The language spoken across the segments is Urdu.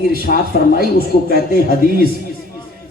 نے ارشاد فرمائی اس کو کہتے ہیں حدیث.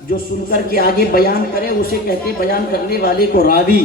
جو سن کر کے آگے بیان کرے اسے کہتے بیان کرنے والے کو راوی.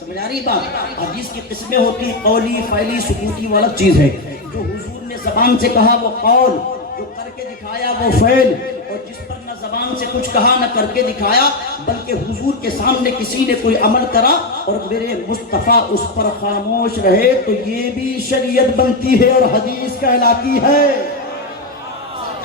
سمجھ آ رہی بات؟ حدیث کی قسمیں ہوتی ہیں قولی، فعلی، سکوتی، وہ الگ چیز ہے. جو حضور نے زبان سے کہا وہ قول، جو کر کے دکھایا وہ فعل، اور جس پر نہ زبان سے کچھ کہا نہ کر کے دکھایا بلکہ حضور کے سامنے کسی نے کوئی عمل کرا اور میرے مصطفیٰ اس پر خاموش رہے تو یہ بھی شریعت بنتی ہے اور حدیث کہلاتی ہے.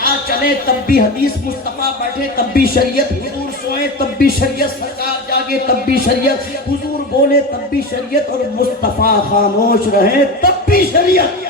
سرکار چلے تب بھی حدیث، مصطفیٰ بیٹھے تب بھی شریعت، حضور سوئے تب بھی شریعت، سرکار جاگے تب بھی شریعت، حضور بولے تب بھی شریعت، اور مصطفیٰ خاموش رہے تب بھی شریعت.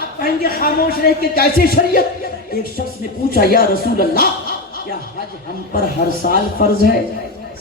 آپ کہیں گے خاموش رہ کے کیسے شریعت؟ ایک شخص نے پوچھا یا رسول اللہ کیا حج ہم پر ہر سال فرض ہے؟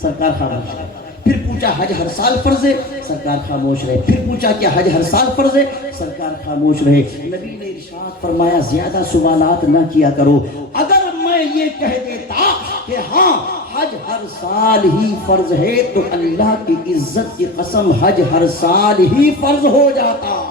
سرکار خاموش رہے. پھر پوچھا حج ہر سال فرض ہے؟ سرکار خاموش رہے. پھر پوچھا کیا حج ہر سال فرض ہے؟ سرکار خاموش رہے. نبی نے ارشاد فرمایا زیادہ سوالات نہ کیا کرو. اگر میں یہ کہہ دیتا کہ ہاں حج ہر سال ہی فرض ہے تو اللہ کی عزت کی قسم حج ہر سال ہی فرض ہو جاتا.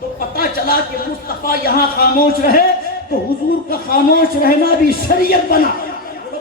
تو پتہ چلا کہ مصطفیٰ یہاں خاموش رہے تو حضور کا خاموش رہنا بھی شریعت بنا.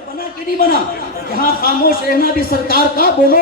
بنا کہ نہیں بنا؟ یہاں خاموش رہنا بھی سرکار کا بولو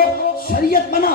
شریعت بنا.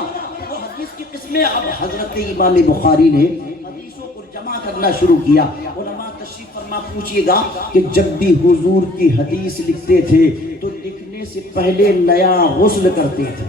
وہ حدیث کی قسمیں. اب حضرت امام بخاری نے حدیثوں کو جمع کرنا شروع کیا. علماء تشریف فرما پوچھئے گا کہ جب بھی حضور کی حدیث لکھتے تھے تو لکھنے سے پہلے نیا غسل کرتے تھے.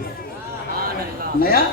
نیا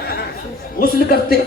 غسل کرتے،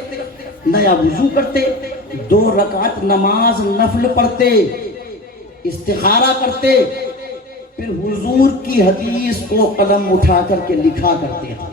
نیا وضو کرتے، 2 رکعت نماز نفل پڑھتے، استخارہ کرتے، پھر حضور کی حدیث کو قلم اٹھا کر کے لکھا کرتے تھے.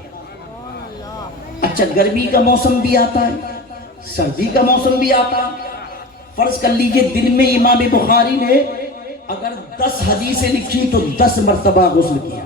اچھا گرمی کا موسم بھی آتا ہے، سردی کا موسم بھی آتا. فرض کر لیجئے دن میں امام بخاری نے اگر 10 حدیثیں لکھی تو 10 مرتبہ غسل کیا.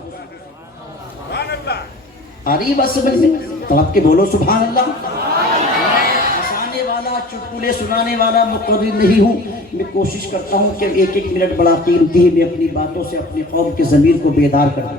آ رہی بات سمجھ میں؟ طلب کے بولو سبحان اللہ. ہنسانے والا، چٹکلے سنانے والا مقرر نہیں ہوں. میں کوشش کرتا ہوں کہ 1-1 منٹ بڑا قیمتی ہے. میں اپنی باتوں سے اپنی قوم کے ضمیر کو بیدار کر دوں.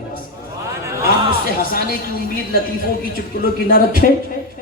آپ مجھ سے ہنسانے کی امید، لطیفوں کی، چٹکلوں کی نہ رکھیں.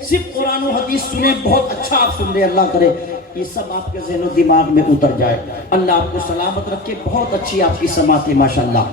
صرف قرآن و حدیث سنیں. بہت اچھا آپ سن رہے. اللہ کرے یہ سب آپ کے ذہن و دماغ میں اتر جائے. اللہ آپ کو سلامت رکھے. بہت اچھی آپ کی سماعت ہے ماشاءاللہ.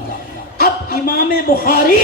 اب امام بخاری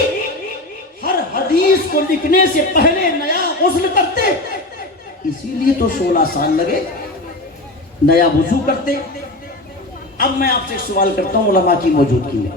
ہر حدیث کو لکھنے سے پہلے نیا غسل کرتے. اسی لیے تو 16 سال لگے. نیا وضو کرتے. اب میں آپ سے سوال کرتا ہوں علماء کی موجودگی میں،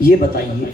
یہ بتائیے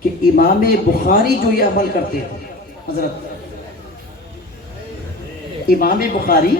کہ امام بخاری جو یہ عمل کرتے تھے، حضرت امام بخاری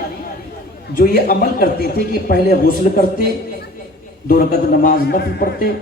جو یہ عمل کرتے تھے کہ پہلے غسل کرتے، 2 رکعت نماز نفل پڑھتے،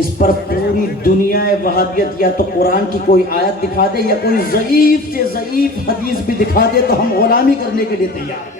اس پر پوری دنیا وہابیت یا تو قرآن کی کوئی آیت دکھا دے یا کوئی ضعیف سے ضعیف حدیث بھی دکھا دے تو ہم غلامی کرنے کے لیے تیار ہیں.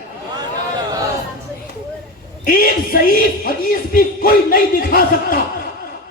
ایک ضعیف حدیث بھی کوئی نہیں دکھا سکتا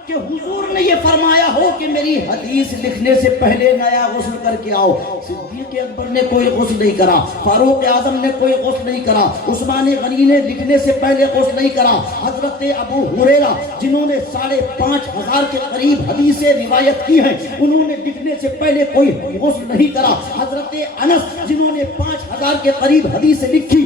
کہ حضور نے یہ فرمایا ہو کہ میری حدیث لکھنے سے پہلے نیا غسل کر کے آؤ. صدیق اکبر نے کوئی غسل نہیں کرا، فاروق اعظم نے کوئی غسل نہیں کرا، عثمان غنی نے لکھنے سے پہلے غسل نہیں کرا، حضرت ابو ہریرہ جنہوں نے 5,500 کے قریب حدیثیں روایت کی ہیں انہوں نے لکھنے سے پہلے کوئی غسل نہیں کرا، حضرت انس جنہوں نے 5,000 کے قریب حدیثیں لکھی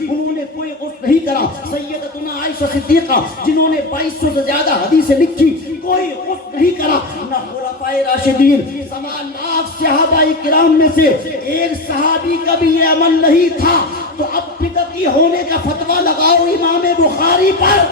انہوں نے کوئی غسل نہیں کرا، سیدتنا عائشہ صدیقہ جنہوں نے 2200 سے زیادہ حدیثیں لکھی کوئی غسل نہیں کرا. نہ خلفائے راشدین، 1.25 لاکھ صحابہ کرام میں سے ایک صحابی کا بھی یہ عمل نہیں تھا. تو اب بدعتی ہونے کا فتویٰ لگاؤ امام بخاری پر.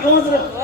کیوں حضرت؟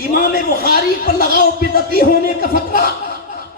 امام بخاری پر لگاؤ بدعتی ہونے کا فتویٰ.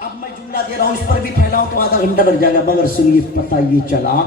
اب میں جملہ دے رہا ہوں اس پر بھی پھیلاؤں تو آدھا گھنٹہ لگ جائے گا، مگر سنیے پتہ یہ چلا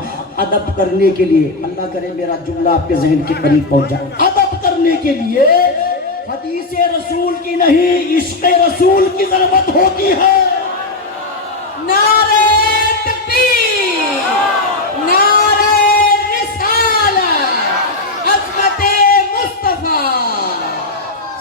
ادب کرنے کے لیے، اللہ کرے میرا جملہ آپ کے ذہن کے قریب پہنچ جائے، ادب کرنے کے لیے حدیث رسول کی نہیں عشق رسول کی ضرورت ہوتی ہے. نعرہ تکبیر، نعرہ رسالت، عظمت مصطفیٰ.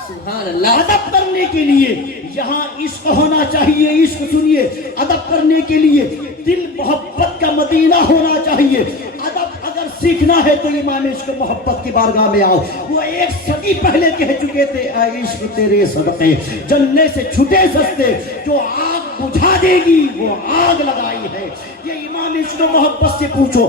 سبحان اللہ. ادب کرنے کے لیے یہاں عشق ہونا چاہیے. عشق سنیے، ادب کرنے کے لیے دل محبت کا مدینہ ہونا چاہیے. ادب اگر سیکھنا ہے تو امام عشق محبت کی بارگاہ میں آؤ. وہ 1 صدی پہلے کہہ چکے تھے اے عشق تیرے صدقے جلنے سے چھٹے سستے، جو آگ بجھا دے گی وہ آگ لگائی ہے. یہ امام عشق محبت سے پوچھو.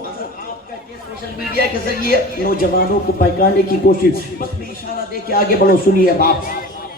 اگر آپ کہتے سوشل میڈیا کے ذریعے نوجوانوں کو بہکانے کی کوشش. بس میں اشارہ دے کے آگے بڑھو. سنیے باپ,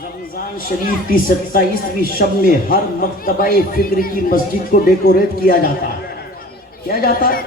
رمضان شریف کی 27ویں شب میں ہر مکتبہ فکر کی مسجد کو ڈیکوریٹ کیا جاتا ہے. کیا جاتا ہے؟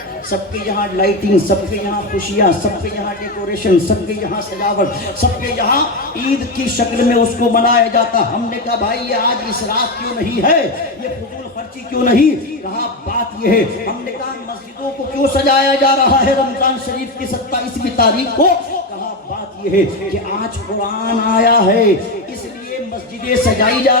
سب کے یہاں لائٹنگ, سب کے یہاں خوشیاں, سب کے یہاں ڈیکوریشن, سب کے یہاں سجاوٹ, سب کے یہاں عید کی شکل میں اس کو منایا جاتا. ہم نے کہا بھائی یہ آج اسراف کیوں نہیں ہے, یہ فضول خرچی کیوں نہیں؟ کہا بات یہ ہے. ہم نے کہا مسجدوں کو کیوں سجایا جا رہا ہے رمضان شریف کی 27ویں تاریخ کو؟ کہا بات یہ ہے کہ آج قرآن آیا ہے اس لیے مسجدیں سجائی جا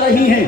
رہی ہیں.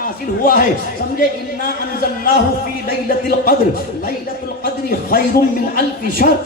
حاصل ہوا ہے, سمجھے. انا انزلناہ فی لیلۃ القدر, لیلۃ القدر خیر من الف شہر.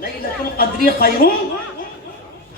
لیلۃ القدر خیر,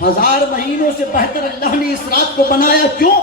1000 مہینوں سے بہتر اللہ نے اس رات کو بنایا. کیوں؟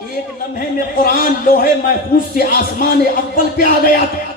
ایک لمحے میں قرآن لوح محفوظ سے آسمان اول پہ آ گیا تھا.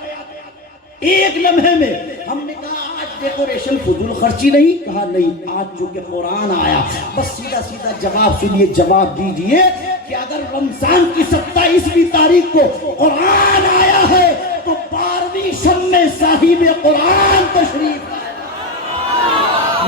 ایک لمحے میں. ہم نے کہا آج ڈیکوریشن فضول خرچی نہیں؟ کہا نہیں, آج جو کہ قرآن آیا. بس سیدھا سیدھا جواب سنیے, جواب دیجئے کہ اگر رمضان کی 27ویں تاریخ کو قرآن آیا ہے تو 12ویں شب میں صاحب قرآن تشریف لائے.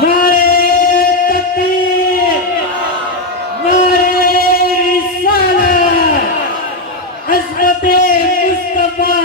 نعرہ تکبیر, نعرہ رسالت, عظمت مصطفیٰ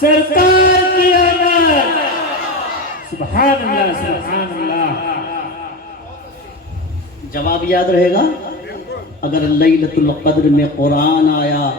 سرکار کی آمد. سبحان اللہ, سبحان اللہ. جواب یاد رہے گا. اگر لیلۃ القدر میں قرآن آیا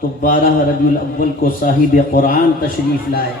تو 12 ربیع الاول کو صاحب قرآن تشریف لائے.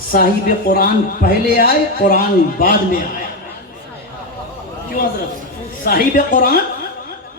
صاحب قرآن پہلے آئے, قرآن بعد میں آیا. کیوں حضرت؟ صاحب قرآن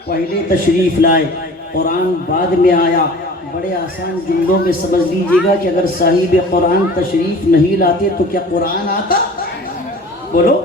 پہلے تشریف لائے, قرآن بعد میں آیا. بڑے آسان جملوں میں سمجھ لیجیے گا کہ اگر صاحب قرآن تشریف نہیں لاتے تو کیا قرآن آتا؟ بولو,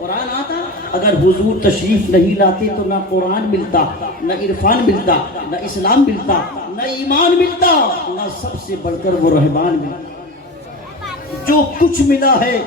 قرآن آتا؟ اگر حضور تشریف نہیں لاتے تو نہ قرآن ملتا, نہ عرفان ملتا, نہ اسلام ملتا, نہ ایمان ملتا, نہ سب سے بڑھ کر وہ رحمان ملتا. جو کچھ ملا ہے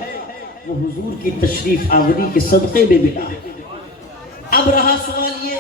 وہ حضور کی تشریف آوری کے صدقے میں ملا ہے. اب رہا سوال یہ,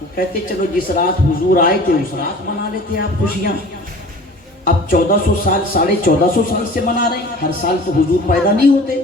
وہ کہتے چلو جس رات حضور آئے تھے اس رات منا لیتے آپ خوشیاں. اب 1400 سال 1450 سال سے منا رہے ہیں. ہر سال تو حضور پیدا نہیں ہوتے.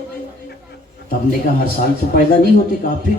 تو ہم نے کہا ہر سال تو پیدا نہیں ہوتے. کہا پھر؟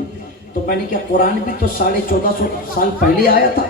تو میں نے کہا قرآن بھی تو 1450 سال پہلے آیا تھا.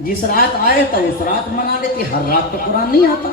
جس رات آیا تھا اس رات منا لیتے. ہر رات تو قرآن نہیں آتا,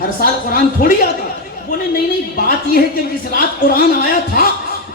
ہر سال قرآن تھوڑی آتا. بولے نہیں, بات یہ ہے کہ جس رات قرآن آیا تھا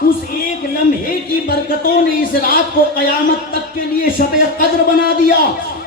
اس ایک لمحے کی برکتوں نے اس رات کو قیامت تک کے لیے شب قدر بنا دیا.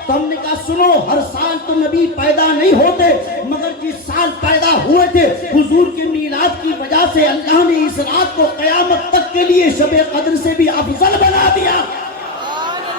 تو ہم نے کہا سنو, ہر سال تو نبی پیدا نہیں ہوتے, مگر جس سال پیدا ہوئے تھے حضور کے میلاد کی وجہ سے اللہ نے اس رات کو قیامت تک کے لیے شب قدر سے بھی افضل بنا دیا.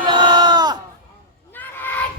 نعرہ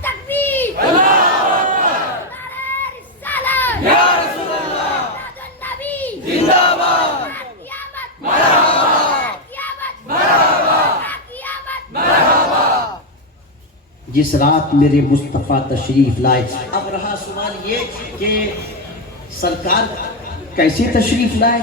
تکبیر, نعرہ رسالت, یا رسول اللہ, نبی زندہ باد, قیامت مرحبا, قیامت مرحبا, قیامت مرحبا. جس رات میرے مصطفیٰ تشریف لائے. اب رہا سوال یہ کہ سرکار کیسے تشریف لائے؟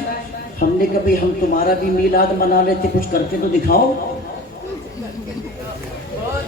ہم نے کہا بھئی ہم تمہارا بھی میلاد منا لیتے, کچھ کر کے تو دکھاؤ.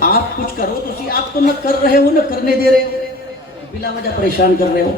آپ کچھ کرو تو آپ تو نہ کر رہے ہو نہ کرنے دے رہے ہو, بلا وجہ پریشان کر رہے ہو.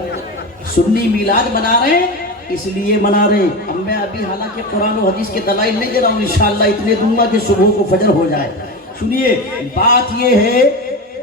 سنی میلاد منا رہے ہیں اس لیے منا رہے ہیں. اب میں ابھی حالانکہ قرآن و حدیث کے دلائل نہیں دے رہا ہوں, انشاءاللہ اتنے دوں گا کہ صبح کو فجر ہو جائے. سنیے, بات یہ ہے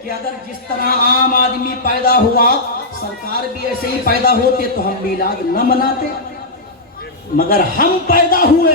کہ اگر جس طرح عام آدمی پیدا ہوا سرکار بھی ایسے ہی پیدا ہوتے تو ہم میلاد نہ مناتے. مگر ہم پیدا ہوئے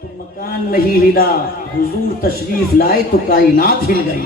تو مکان نہیں ہلا, حضور تشریف لائے تو کائنات ہل گئی.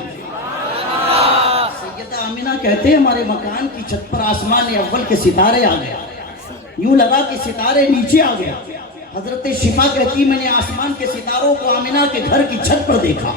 سیدہ آمینہ کہتے ہیں ہمارے مکان کی چھت پر آسمان اول کے ستارے آ گیا, یوں لگا کہ ستارے نیچے آ گیا. حضرت شفا کہتی میں نے آسمان کے ستاروں کو آمینہ کے گھر کی چھت پر دیکھا.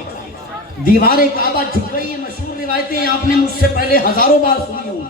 دیوار کعبہ جھک گئی. مشہور روایتیں آپ نے مجھ سے پہلے ہزاروں بار سنی ہوں.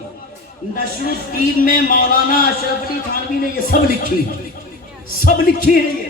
نشر الدین میں مولانا اشرف علی تھانوی نے یہ سب لکھی ہے یہ,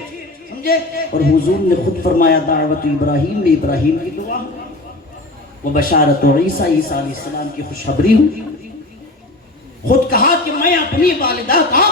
سمجھے. اور حضور نے خود فرمایا دعوت ابراہیم میں ابراہیم کی دعا, وہ بشارت عیسیٰ علیہ السلام کی خوشخبری ہوں. خود کہا کہ میں اپنی والدہ کا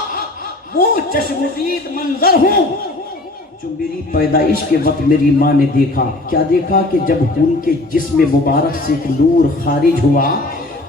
وہ چشمدید منظر ہوں جو میری پیدائش کے وقت میری ماں نے دیکھا. کیا دیکھا؟ کہ جب ان کے جسم مبارک سے ایک نور خارج ہوا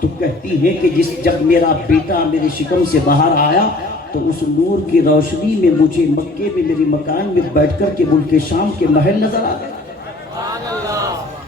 تو کہتی ہے کہ جب میرا بیٹا میرے شکم سے باہر آیا تو اس نور کی روشنی میں مجھے مکے میں میرے مکان میں بیٹھ کر کے ملک شام کے محل نظر آ گئے۔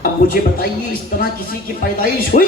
اب مجھے بتائیے اس طرح کسی کی پیدائش ہوئی؟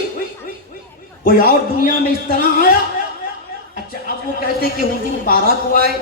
کوئی اور دنیا میں اس طرح آیا؟ اچھا اب وہ کہتے کہ حضور 12 کو آئے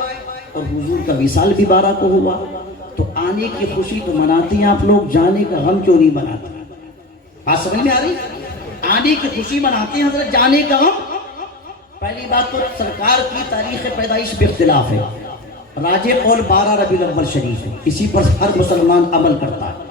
اور حضور کا وصال بھی 12 کو ہوا، تو آنے کی خوشی تو مناتے ہیں آپ لوگ، جانے کا غم کیوں نہیں مناتے؟ بات سمجھ میں آ رہی؟ آنے کی خوشی مناتے ہیں حضرت، جانے کا غم۔ پہلی بات تو سرکار کی تاریخ پیدائش میں اختلاف ہے، راجح قول 12 ربیع الاول شریف ہے، اسی پر ہر مسلمان عمل کرتا ہے۔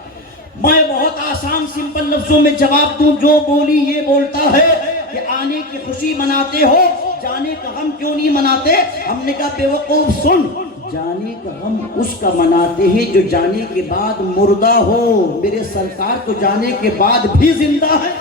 میں بہت آسان سمپل لفظوں میں جواب دوں، جو بولی یہ بولتا ہے کہ آنے کی خوشی مناتے ہو، جانے کا غم کیوں نہیں مناتے؟ ہم نے کہا بے وقوف سن، جانے کا غم اس کا مناتے ہیں جو جانے کے بعد مردہ ہو، میرے سرکار تو جانے کے بعد بھی زندہ ہے،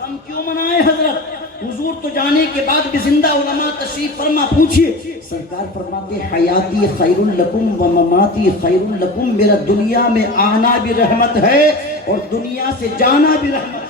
غم کیوں منائے حضرت؟ حضور تو جانے کے بعد بھی زندہ۔ علماء تشریف فرما پوچھئے، سرکار فرماتے حیاتی خیر لکم و مماتی خیر لکم، میرا دنیا میں آنا بھی رحمت ہے اور دنیا سے جانا بھی رحمت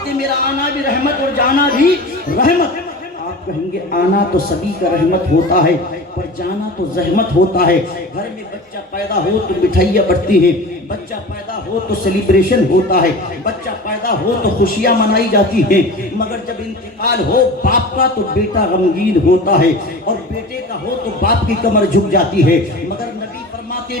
ہے، میرا آنا بھی رحمت اور جانا بھی رحمت۔ آپ کہیں گے آنا تو سبھی کا رحمت ہوتا ہے پر جانا تو زحمت ہوتا ہے۔ گھر میں بچہ پیدا ہو تو مٹھائیاں بٹتی ہیں، بچہ پیدا ہو تو سیلیبریشن ہوتا ہے، بچہ پیدا ہو تو خوشیاں منائی جاتی ہیں، مگر جب انتقال ہو باپ کا تو بیٹا غمگین ہوتا ہے، اور بیٹے کا ہو تو باپ کی کمر جھک جاتی ہے۔ مگر نبی فرماتے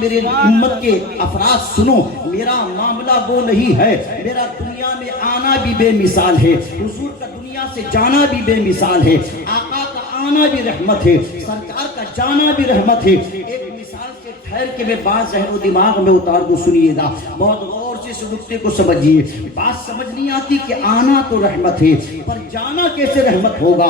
میرے امت کے افراد سنو، میرا معاملہ وہ نہیں ہے، میرا دنیا میں آنا بھی بے مثال ہے، حضور کا دنیا سے جانا بھی بے مثال ہے، آقا کا آنا بھی رحمت ہے، سرکار کا جانا بھی رحمت ہے۔ ایک مثال سے ٹھہر کے میں بات ذہن و دماغ میں اتار دوں، سنیے گا بہت غور سے اس نکتے کو سمجھیے۔ بات سمجھ نہیں آتی کہ آنا تو رحمت ہے پر جانا کیسے رحمت ہوگا؟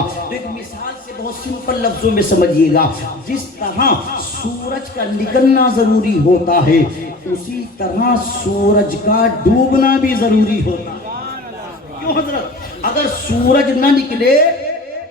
تو ایک مثال سے بہت سمپل لفظوں میں سمجھیے گا، جس طرح سورج کا نکلنا ضروری ہوتا ہے اسی طرح سورج کا ڈوبنا بھی ضروری ہوتا ہے۔ کیوں حضرت؟ اگر سورج نہ نکلے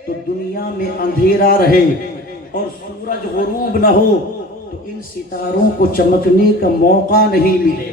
تو دنیا میں اندھیرا رہے اور سورج غروب نہ ہو تو ان ستاروں کو چمکنے کا موقع نہیں ملے۔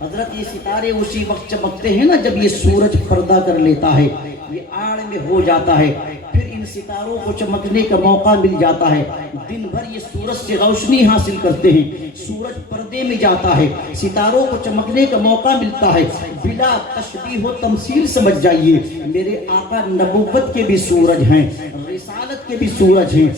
حضرت یہ ستارے اسی وقت چمکتے ہیں نا جب یہ سورج پردہ کر لیتا ہے، یہ آڑ میں ہو جاتا ہے، پھر ان ستاروں کو چمکنے کا موقع مل جاتا ہے۔ دن بھر یہ سورج سے روشنی حاصل کرتے ہیں، سورج پردے میں جاتا ہے، ستاروں کو چمکنے کا موقع ملتا ہے۔ بلا تشبیہ و تمثیل سمجھ جائیے، میرے آقا نبوت کے بھی سورج ہیں، رسالت کے بھی سورج ہیں،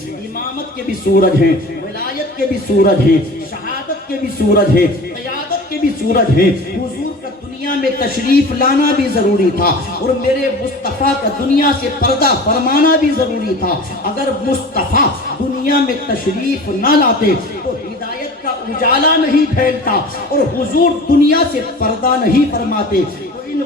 امامت کے بھی سورج ہیں، ولایت کے بھی سورج ہیں، شہادت کے بھی سورج ہیں، قیادت کے بھی سورج ہیں۔ حضور کا دنیا میں تشریف لانا بھی ضروری تھا اور میرے مصطفیٰ کا دنیا سے پردہ فرمانا بھی ضروری تھا۔ اگر مصطفیٰ دنیا میں تشریف نہ لاتے تو ہدایت کا اجالا نہیں پھیلتا اور حضور دنیا سے پردہ نہیں فرماتے تو ان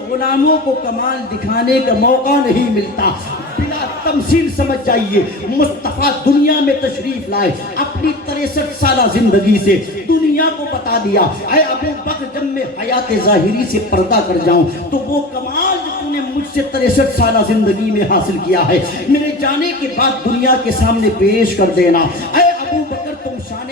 غلاموں کو کمال دکھانے کا موقع نہیں ملتا۔ بلا تمثیل سمجھ جائیے، مصطفیٰ دنیا میں تشریف لائے، اپنی 63 سالہ زندگی سے دنیا کو بتا دیا، اے ابو بکر جب میں حیات ظاہری سے پردہ کر جاؤں تو وہ کمال جو تم نے مجھ سے 63 سالہ زندگی میں حاصل کیا ہے میرے جانے کے بعد دنیا کے سامنے پیش کر دینا۔ اے ابو بکر تم شان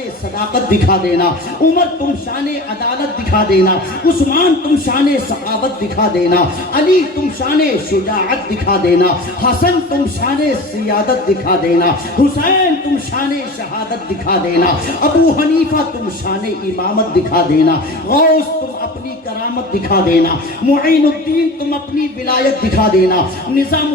صداقت دکھا دینا، عمر تم شان عدالت دکھا دینا، عثمان تم شان سخاوت دکھا دینا، علی تم شان شجاعت دکھا دینا، حسن تم شان سیادت دکھا دینا، حسین تم شان شہادت دکھا دینا، ابو حنیفہ تم شان امامت دکھا دینا، غوث تم اپنی کرامت دکھا دینا، معین الدین تم اپنی ولایت دکھا دینا، نظام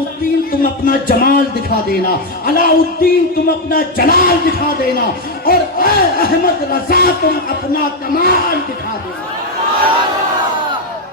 الدین تم اپنا جمال دکھا دینا، علاء الدین تم اپنا جلال دکھا دینا، اور اے احمد رضا تم اپنا کمال دکھا دینا۔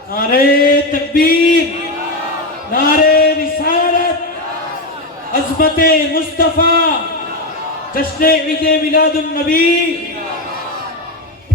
نعرے تکبیر، نعرے رسالت، عظمت مصطفیٰ، جشن عید میلاد النبی۔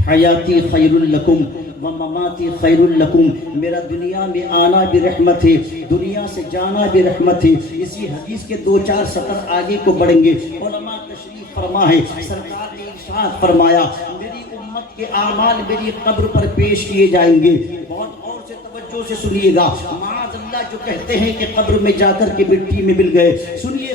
حیاتی خیر لکم و مماتی خیر لکم، میرا دنیا میں آنا بھی رحمت ہے، دنیا سے جانا بھی رحمت ہے۔ اسی حدیث کے 2-4 سطر آگے کو بڑھیں گے۔ علماء تشریف فرما ہے، سرکار نے ارشاد فرمایا میری امت کے اعمال میری قبر پر پیش کیے جائیں گے۔ بہت غور سے توجہ سے سنیے گا، معاذ اللہ جو کہتے ہیں کہ قبر میں جا کر کے مٹی میں مل گئے، سنیے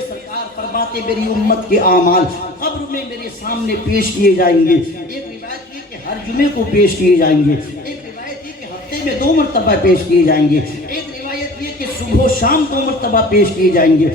سرکار فرماتے میری امت کے اعمال قبر میں میرے سامنے پیش کیے جائیں گے۔ ایک روایت یہ کہ ہر جمعے کو پیش کیے جائیں گے، ایک روایت یہ کہ ہفتے میں 2 مرتبہ پیش کیے جائیں گے، ایک روایت یہ کہ صبح و شام 2 مرتبہ پیش کیے جائیں گے۔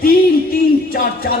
3-3, 4-4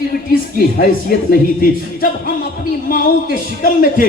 ایکٹیویٹیز کی حیثیت نہیں تھی. جب ہم اپنی ماؤں کے شکم میں تھے,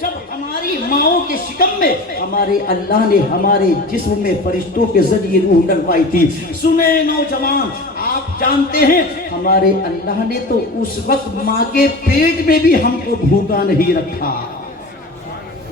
جب ہماری ماؤں کے شکم میں ہمارے اللہ نے ہمارے جسم میں فرشتوں کے ذریعے روح ڈلوائی تھی. سنیں نوجوان, آپ جانتے ہیں ہمارے اللہ نے تو اس وقت ماں کے پیٹ میں بھی ہم کو بھوکا نہیں رکھا.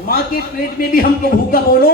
ماں کے پیٹ میں بھی ہم کو بھوکا. بولو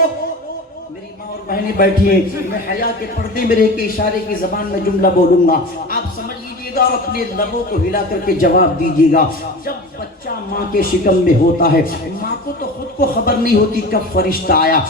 میری ماں اور بہنیں بیٹھی ہیں, میں حیا کے پردے میں رہ کے اشارے کی زبان میں جملہ بولوں گا, آپ سمجھ لیجیے گا اور اپنے لبوں کو ہلا کر کے جواب دیجیے گا. جب بچہ ماں کے شکم میں ہوتا ہے, ماں کو تو خود کو خبر نہیں ہوتی کب فرشتہ آیا,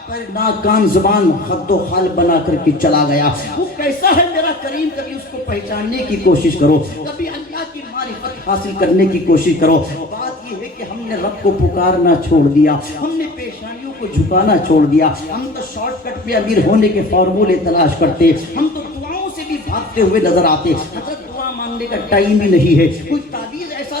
پر ناک کان زبان خد و خال بنا کر کے چلا گیا. وہ کیسا ہے میرا کریم, کبھی اس کو پہچاننے کی کوشش کرو, کبھی اللہ کی معرفت حاصل کرنے کی کوشش کرو. بات یہ ہے کہ ہم نے رب کو پکارنا چھوڑ دیا, ہم نے پیشانیوں کو جھکانا چھوڑ دیا. ہم تو شارٹ کٹ پہ امیر ہونے کے فارمولے تلاش کرتے, ہم تو دعاؤں سے بھی بھاگتے ہوئے نظر آتے. حضرت دعا مانگنے کا ٹائم ہی نہیں ہے. کوئی تعویذ ایسا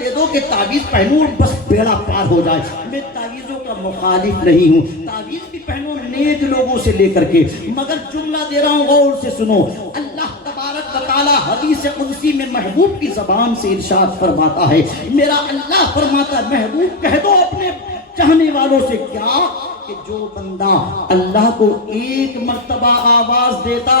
دے دو کہ تعویذ پہنو اور بس بیڑا پار ہو جائے. میں تعویذوں کا مخالف نہیں ہوں, تعویذ بھی پہنو نیک لوگوں سے لے کر کے, مگر جملہ دے رہا ہوں غور سے سنو. اللہ تبارک و تعالی حدیث قدسی میں محبوب کی زبان سے ارشاد فرماتا ہے, میرا اللہ فرماتا ہے محبوب کہہ دو اپنے چاہنے والوں سے کیا, کہ جو بندہ اللہ کو ایک مرتبہ آواز دیتا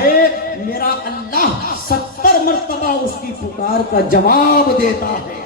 ہے, میرا اللہ 70 مرتبہ اس کی پکار کا جواب دیتا ہے.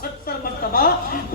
70 مرتبہ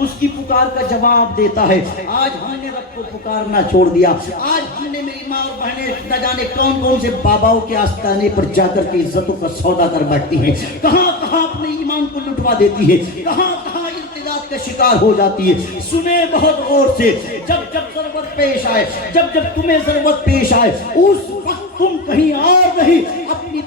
اس کی پکار کا جواب دیتا ہے. آج ہم نے رب کو پکارنا چھوڑ دیا. آج ہم نے, میری ماں اور بہنیں نہ جانے کون کون سے باباؤں کے آستانے پر جا کر کے عزتوں کا سودا کر بیٹھتی ہیں, کہاں کہاں اپنے ایمان کو لٹوا دیتی ہے, کہاں کہاں ارتداد کا شکار ہو جاتی ہے. سنیں بہت غور سے, جب جب ضرورت پیش آئے, جب جب تمہیں ضرورت پیش آئے, اس وقت تم کہیں اور نہیں, اپنی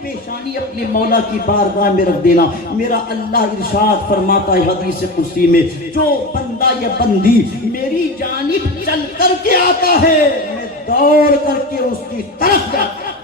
پیشانی اپنے مولا کی بارگاہ میں رکھ دینا. میرا اللہ ارشاد فرماتا ہے حدیث قدسی میں, جو بندہ یا بندی میری جانب چل کر کے آتا ہے, میں دوڑ کر کے اس کی طرف جاتا ہوں.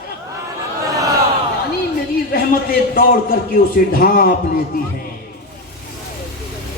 یعنی میری رحمتیں دوڑ کر کے اسے ڈھانپ لیتی ہیں,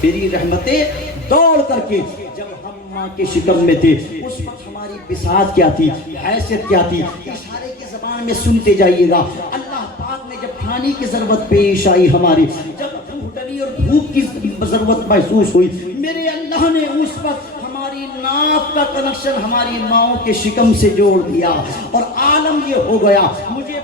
میری رحمتیں دوڑ کر کے. جب ہم ماں کے شکم میں تھے اس وقت ہماری بساط کیا تھی, حیثیت کیا تھی, اشارے کی زبان میں سنتے جائیے گا. اللہ پاک نے جب کھانے کی ضرورت پیش آئی ہماری, جب بھوک ڈلی اور بھوک کی ضرورت محسوس ہوئی, میرے اللہ نے اس وقت ہماری ناف کا کنیکشن ہماری ماؤں کے شکم سے جوڑ دیا, اور عالم یہ ہو گیا. مجھے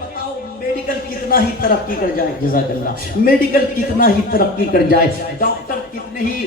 بتاؤ میڈیکل کتنا ہی ترقی کر جائے, جزاک اللہ, میڈیکل کتنا ہی ترقی کر جائے, ڈاکٹر کتنے ہی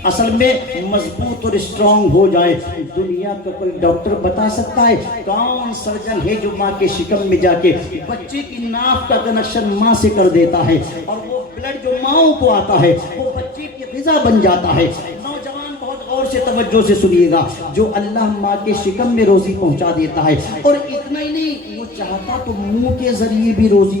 اصل میں مضبوط اور اسٹرانگ ہو جائے, دنیا کا کوئی ڈاکٹر بتا سکتا ہے کون سرجن ہے جو ماں کے شکم میں جا کے بچے کی ناف کا کنیکشن ماں سے کر دیتا ہے, اور وہ بلڈ جو ماؤں کو آتا ہے وہ بچے کی غذا بن جاتا ہے. نوجوان بہت غور سے توجہ سے سنیے گا, جو اللہ ماں کے شکم میں روزی پہنچا دیتا ہے, اور اتنا ہی نہیں, وہ چاہتا تو منہ کے ذریعے بھی روزی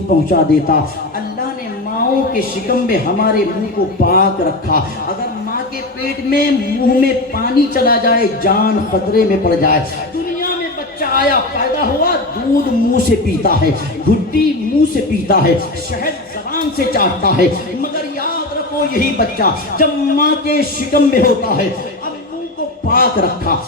پہنچا دیتا. اللہ نے ماؤں کے شکم میں ہمارے منہ کو پاک رکھا. اگر ماں کے پیٹ میں منہ میں پانی چلا جائے جان خطرے میں پڑ جائے. دنیا میں بچہ آیا, پیدا ہوا, دودھ منہ سے پیتا ہے, گھٹی منہ سے پیتا ہے, شہد زبان سے چاٹتا ہے, مگر یاد رکھو یہی بچہ جب ماں کے شکم میں ہوتا ہے, اب منہ کو پاک رکھا,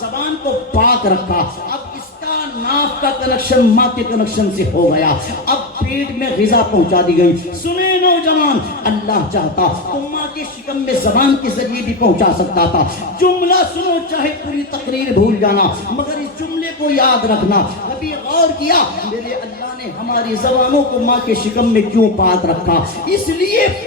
زبان کو پاک رکھا, اب اس کا ناف کا کنیکشن ماں کے کنیکشن سے ہو گیا, اب پیٹ میں غذا پہنچا دی گئی. سنیں نوجوان, اللہ چاہتا تو ماں کے شکم میں زبان کے ذریعے بھی پہنچا سکتا تھا. جملہ سنو, چاہے پوری تقریر بھول جانا, مگر اس جملے کو یاد رکھنا. کبھی غور کیا میرے اللہ نے ہماری زبانوں کو ماں کے شکم میں کیوں پاک رکھا؟ اس لیے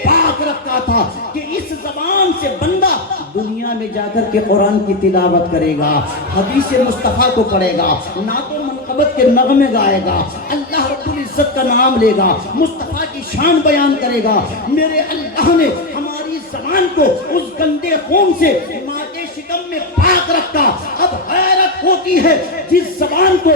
پاک رکھا تھا کہ اس زبان سے بندہ دنیا میں جا کر کے قرآن کی تلاوت کرے گا, حدیث مصطفیٰ کو پڑھے گا, نعت و منقبت کے نغمے گائے گا, اللہ رب العزت کا نام لے گا, مصطفیٰ کی شان بیان کرے گا. میرے اللہ نے ہماری زبان کو اس گندے خون سے ماں کے شکم میں پاک رکھا. اب حیرت ہوتی ہے, جس زبان کو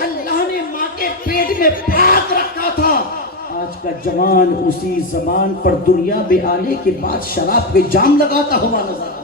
اللہ نے ماں کے پیٹ میں پاک رکھا تھا, آج کا جوان اسی زبان پر دنیا میں آنے کے بعد شراب پہ جام لگاتا ہوا نظر آتا.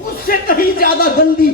اس سے کہیں زیادہ گندی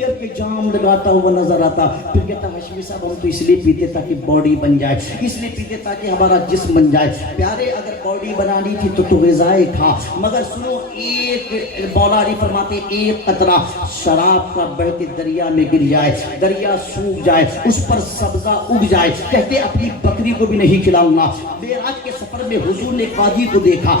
بیئر کے جام لگاتا ہوا نظر آتا، پھر کہتا ہاشمی صاحب ہم تو اس لیے پیتے تاکہ باڈی بن جائے، اس لیے پیتے تاکہ ہمارا جسم بن جائے۔ پیارے اگر باڈی بنانی تھی تو غذائیں کھا، مگر سنو ایک مولا علی فرماتے ایک قطرہ شراب کا بہتے دریا میں گر جائے، دریا سوکھ جائے، اس پر سبزہ اگ جائے، کہتے اپنی بکری کو بھی نہیں کھلاؤں گا۔ معراج کے سفر میں حضور نے قاضی کو دیکھا،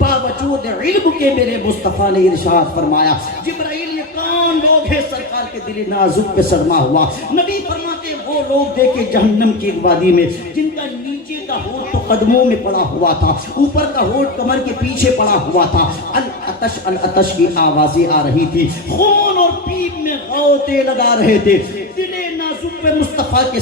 باوجود علم کے میرے مصطفیٰ نے ارشاد فرمایا جبرائیل یہ کون لوگ ہیں؟ سرکار کے دل نازک پہ صدمہ ہوا۔ نبی فرماتے وہ لوگ دیکھے جہنم کی ایک وادی میں جن کا نیچے کا ہونٹ تو قدموں میں پڑا ہوا تھا، اوپر کا ہونٹ کمر کے پیچھے پڑا ہوا تھا، العطش العطش کی آوازیں آ رہی تھی، خون اور پیپ میں غوطے لگا رہے تھے، دل نازک پہ مصطفیٰ کے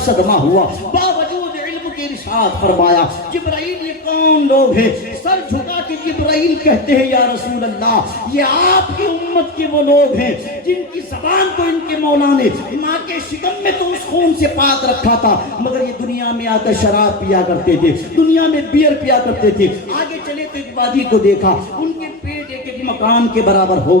صدمہ ہوا۔ باوجود علم کے ارشاد فرمایا جبرائیل یہ کون لوگ ہیں؟ سر جھکا کے جبرائیل کہتے ہیں یا رسول اللہ یہ آپ کی امت کے وہ لوگ ہیں جن کی زبان تو ان کے مولا نے ماں کے شکم میں تو اس خون سے پاک رکھا تھا، مگر یہ دنیا میں آ کر شراب پیا کرتے تھے، دنیا میں بیئر پیا کرتے تھے۔ آگے چلے تو ایک وادی کو دیکھا، ان کے پیٹ ایک ایک مکان کے برابر ہو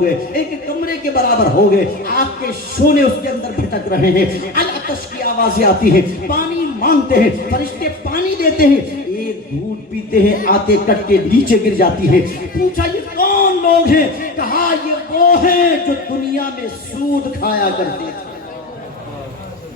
گئے، ایک ایک کمرے کے برابر ہو گئے، آگ کے شعلے اس کے اندر بھٹک رہے ہیں، العطش کی آوازیں آتی ہیں، پانی مانگتے ہیں، فرشتے پانی دیتے ہیں، ایک گھونٹ پیتے ہیں، آتے کٹ کے نیچے گر جاتی ہے۔ پوچھا یہ کون لوگ ہیں؟ کہا یہ وہ ہیں جو دنیا میں سود کھایا کرتے تھے،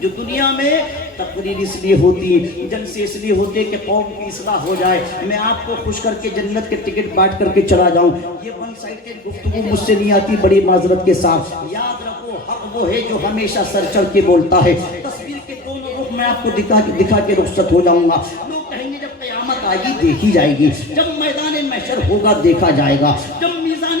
جو دنیا میں تقریر اس لیے ہوتی، جلسے اس لیے ہوتے کہ قوم کی اصلاح ہو جائے، میں آپ کو خوش کر کے جنت کے ٹکٹ بانٹ کر کے چلا جاؤں، یہ ون سائیڈ گفتگو مجھ سے نہیں آتی، بڑی معذرت کے ساتھ۔ یاد رکھو حق وہ ہے جو ہمیشہ سر چڑھ کے بولتا ہے۔ تصویر کے دونوں رخ میں آپ کو دکھا کے رخصت ہو جاؤں گا۔ لوگ کہیں گے جب قیامت آئے گی دیکھی جائے گی، جب میدان محشر ہوگا دیکھا جائے گا، جب میزان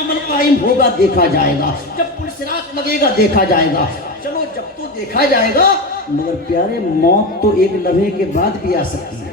عمل قائم ہوگا دیکھا جائے گا، جب پل صراط لگے گا دیکھا جائے گا۔ چلو جب تو دیکھا جائے گا، مگر پیارے موت تو ایک لمحے کے بعد بھی آ سکتی ہے۔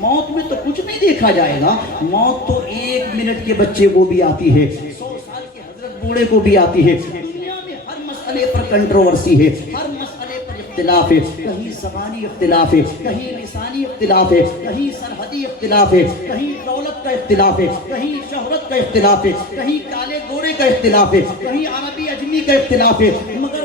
موت میں تو کچھ نہیں دیکھا جائے گا، موت تو ایک منٹ کے بچے کو بھی آتی ہے، 100 سال کے حضرت بوڑھے کو بھی آتی ہے۔ دنیا میں ہر مسئلے پر کنٹروورسی ہے، ہر مسئلے پر اختلاف ہے، کہیں زبانی اختلاف ہے، کہیں لسانی اختلاف ہے، کہیں سرحدی اختلاف ہے، کہیں دولت کا اختلاف ہے، کہیں شہرت کا اختلاف ہے، کہیں کالے گورے کا اختلاف ہے، کہیں عربی اجمی کا اختلاف ہے، مگر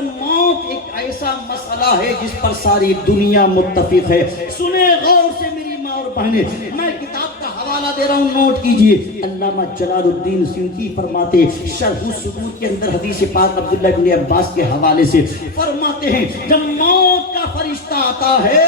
موت ایک ایسا مسئلہ ہے جس پر ساری دنیا متفق ہے۔ سنیں غور سے میری ماں اور بہنیں، میں کتاب کا حوالہ دے رہا ہوں، نوٹ کیجئے۔ علامہ جلال الدین سیوطی فرماتے شرح الصدور کے اندر حدیث پاک عبداللہ بن عباس کے حوالے سے فرماتے ہیں جب موت کا فرشتہ آتا ہے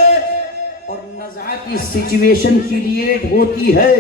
اور نزع کی سچویشن کریٹ ہوتی ہے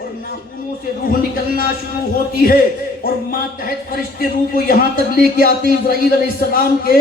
اور ناخنوں سے روح نکلنا شروع ہوتی ہے اور ماتحت فرشتے روح کو یہاں تک لے کے آتے ہیں اسرائیل علیہ السلام کے،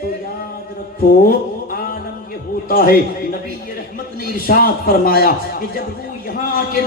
تو یاد رکھو عالم یہ ہوتا ہے۔ نبی رحمت نے ارشاد فرمایا کہ جب روح یہاں آ کے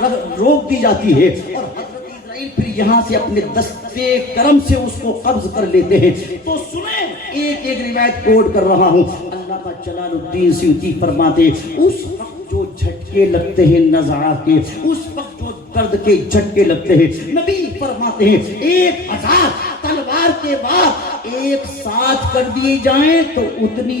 روک دی جاتی ہے اور حضرت اسرائیل پھر یہاں سے اپنے دستے کرم سے اس کو قبض کر لیتے ہیں، تو سنیں ایک ایک روایت کوٹ کر رہا ہوں۔ علامہ جلال الدین سیوطی فرماتے اس وقت جو جھٹکے لگتے ہیں نزعہ کے، اس وقت جو درد کے جھٹکے لگتے ہیں، نبی فرماتے ہیں 1000 تلوار کے بعد ایک ساتھ کر دیے جائیں تو اتنی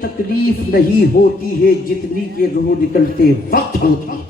تکلیف نہیں ہوتی ہے جتنی کہ روح نکلتے وقت ہوتی ہے۔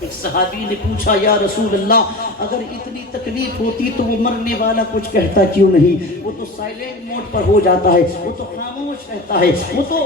ایک صحابی نے پوچھا یا رسول اللہ اگر اتنی تکلیف ہوتی تو وہ مرنے والا کچھ کہتا کیوں نہیں؟ وہ تو سائلنٹ موڈ پر ہو جاتا ہے، وہ تو خاموش رہتا ہے، وہ تو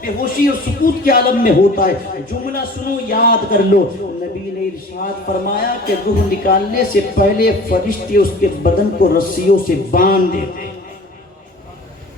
بے ہوشی اور سکوت کے عالم میں ہوتا ہے۔ جملہ سنو یاد کر لو، نبی نے ارشاد فرمایا کہ روح نکالنے سے پہلے فرشتے اس کے بدن کو رسیوں سے باندھ دیتے،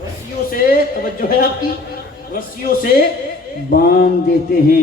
رسیوں سے، توجہ ہے آپ کی، رسیوں سے باندھ دیتے ہیں۔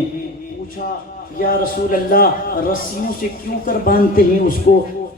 پوچھا یا رسول اللہ رسیوں سے کیوں کر باندھتے ہیں اس کو؟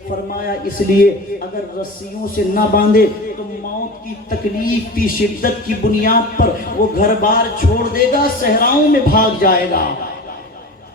فرمایا اس لیے اگر رسیوں سے نہ باندھے تو موت کی تکلیف کی شدت کی بنیاد پر وہ گھر بار چھوڑ دے گا، صحراؤں میں بھاگ جائے گا،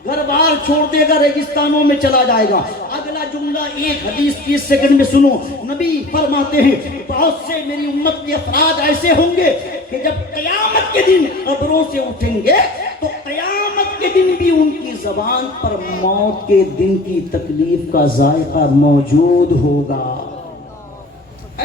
گھر بار چھوڑ دے گا، ریگستانوں میں چلا جائے گا۔ اگلا جملہ ایک حدیث 30 سیکنڈ میں سنو، نبی فرماتے ہیں بہت سے میری امت کے افراد ایسے ہوں گے کہ جب قیامت کے دن قبروں سے اٹھیں گے تو قیامت کے دن بھی ان کی زبان پر موت کے دن کی تکلیف کا ذائقہ موجود ہوگا۔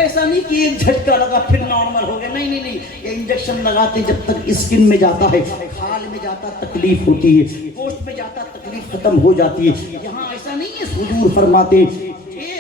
ایسا نہیں کہ ایک جھٹکا لگا پھر نارمل ہو گیا، نہیں نہیں نہیں، یہ انجیکشن لگاتے جب تک اسکن میں جاتا ہے، کھال میں جاتا تکلیف ہوتی ہے، گوشت میں جاتا تکلیف ختم ہو جاتی ہے۔ یہاں ایسا نہیں ہے، حضور فرماتے یہ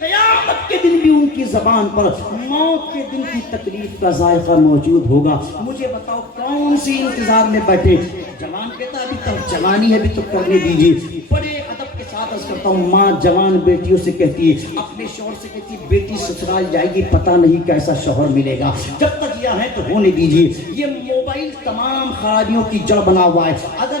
قیامت قیامت کے دن بھی ان کی زبان پر موت کے دن کی تکلیف کا ذائقہ موجود ہوگا. مجھے بتاؤ کون سی انتظار میں بیٹھے؟ جوان کہتا ابھی تک جوانی ہے ابھی تو کرنے دیجیے. بڑے ادب کے ساتھ عرض کرتا ہوں ماں جوان بیٹیوں سے کہتی ہے, اپنے شوہر سے کہتی ہے بیٹی سسرال جائے گی پتہ نہیں کیسا شوہر ملے گا, جب تک یہ ہے تو ہونے دیجیے. یہ موبائل تمام خرابیوں کی جڑ بنا ہوا ہے. اگر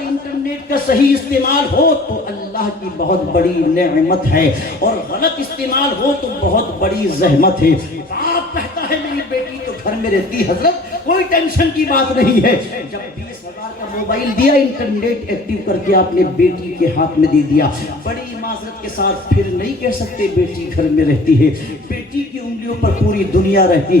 انٹرنیٹ کا صحیح استعمال ہو تو اللہ کی بہت بڑی نعمت ہے, اور غلط استعمال ہو تو بہت بڑی زحمت ہے. باپ کہتا ہے میری بیٹی تو گھر میں رہتی, حضرت کوئی ٹینشن کی بات نہیں ہے. جب 20,000 کا موبائل دیا, انٹرنیٹ ایکٹیو کر کے آپ نے بیٹی کے ہاتھ میں دے دیا, بڑی معذرت کے ساتھ پھر نہیں کہہ سکتے بیٹی گھر میں رہتی ہے. بیٹی کی انگلیوں پر پوری دنیا رہتی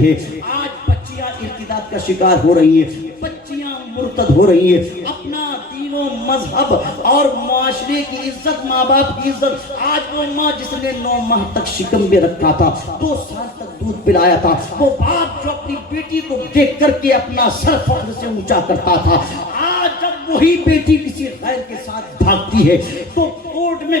ہے. آج بچیاں ارتداد کا شکار ہو رہی ہیں, بچیاں مرتد ہو رہی ہیں. اپنا دین و مذہب اور معاشرے کی عزت, ماں باپ کی عزت, آج وہ ماں جس نے 9 ماہ تک شکم میں رکھا تھا, 2 سال تک دودھ پلایا تھا, وہ باپ جو اپنی بیٹی کو دیکھ کر کے اپنا سر فخر سے اونچا کرتا تھا, آج جب وہی بیٹی کسی غیر کے ساتھ بھاگتی ہے تو کورٹ میں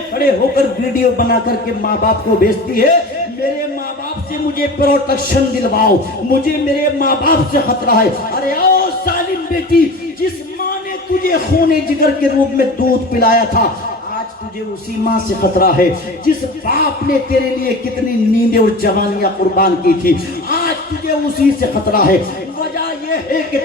کھڑے ہو کر ویڈیو بنا کر کے ماں باپ کو بھیجتی ہے, میرے ماں باپ سے مجھے پروٹیکشن دلواؤ, مجھے میرے ماں باپ سے خطرہ ہے. ارے او ظالم بیٹی, جس ماں نے تجھے خون جگر کے روپ میں دودھ پلایا تھا, آج تجھے اسی ماں سے خطرہ ہے. جس باپ نے تیرے لیے کتنی نیندیں اور جوانیاں قربان کی تھی, آج تجھے اسی سے خطرہ ہے. وجہ یہ ہے کہ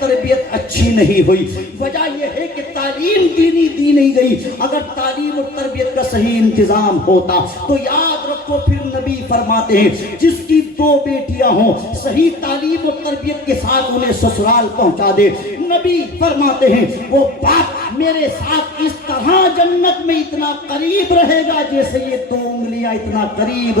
تربیت اچھی نہیں ہوئی, وجہ یہ ہے کہ تعلیم دینی دی نہیں گئی. اگر تعلیم اور تربیت کا صحیح انتظام ہوتا تو یاد رکھو پھر نبی فرماتے ہیں جس کی 2 بیٹیاں ہوں صحیح تعلیم اور تربیت کے ساتھ انہیں سسرال پہنچا دے, نبی فرماتے ہیں وہ باپ میرے ساتھ اس طرح جنت میں اتنا قریب رہے گا جیسے یہ 2 انگلیاں اتنا قریب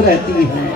رہتی ہیں.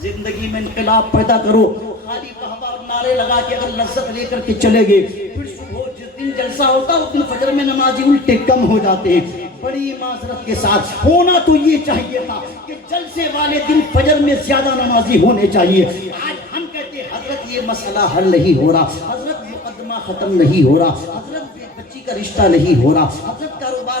زندگی میں انقلاب پیدا کرو, خالی کہوا اور نعرے لگا کے اگر لذت لے کر کے چلے گئے, پھر صبح جس دن جلسہ ہوتا اس دن فجر میں نمازی الٹے کم ہو جاتے ہیں. بڑی معذرت کے ساتھ ہونا تو یہ چاہیے تھا کہ جلسے والے دن فجر میں زیادہ نمازی ہونے چاہیے. آج ہم کہتے ہیں حضرت یہ مسئلہ حل نہیں ہو رہا, حضرت مقدمہ ختم نہیں ہو رہا, حضرت بچی کا رشتہ نہیں ہو رہا, حضرت کاروبار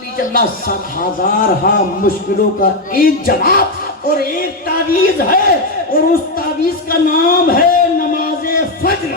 نہیں چل رہا. 7,000 مشکلوں کا ایک جواب اور ایک تعویذ ہے, اور اس تعویذ کا نام ہے نماز فجر.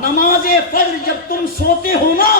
نماز فجر جب تم سوتے ہو نا,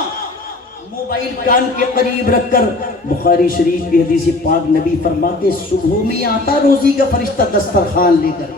موبائل کان کے قریب رکھ کر, بخاری شریف کی حدیث پاک نبی فرماتے صبح میں آتا روزی کا فرشتہ دسترخوان لے کر,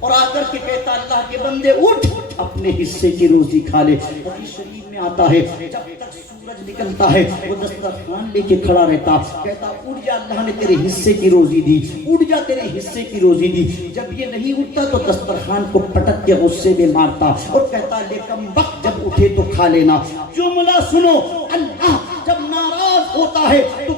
اور آ کر کے کہتا اللہ کے بندے اٹھ اپنے حصے کی روزی کھا لے. حدیث شریف میں آتا ہے جب تک سورج نکلتا ہے وہ دسترخوان لے کے کھڑا رہتا, کہتا اٹھ جا اللہ نے تیرے حصے کی روزی دی, اٹھ جا تیرے حصے کی روزی دی. جب یہ نہیں اٹھتا تو دسترخوان کو پٹک کے غصے میں مارتا اور کہتا لیکن وقت جب اٹھے تو کھا لینا. جملہ سنو, اللہ جب ناراض ہوتا ہے تو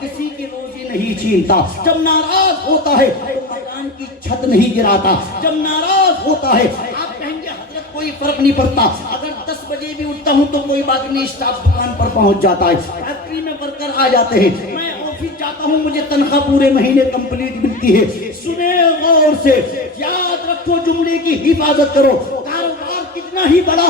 کسی کی روزی نہیں چھینتا, جب ناراض ہوتا ہے تو مکان کی چھت نہیں گراتا, جب ناراض ہوتا ہے. آپ کہیں گے حضرت کوئی فرق نہیں پڑتا, اگر 10 بجے بھی اٹھتا ہوں تو کوئی بات نہیں, اسٹاف دکان پر پہنچ جاتا ہے, فیکٹری میں ورکر آ جاتے ہیں, میں آفس جاتا ہوں مجھے تنخواہ پورے مہینے کمپلیٹ ملتی ہے. سنیں غور سے, یاد رکھو جملے کی حفاظت کرو. کاروبار کتنا ہی بڑا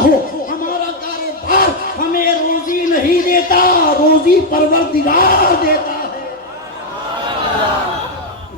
ہو, ہمارا کاروبار ہمیں روزی نہیں دیتا, روزی پروردگار دیتا ہے.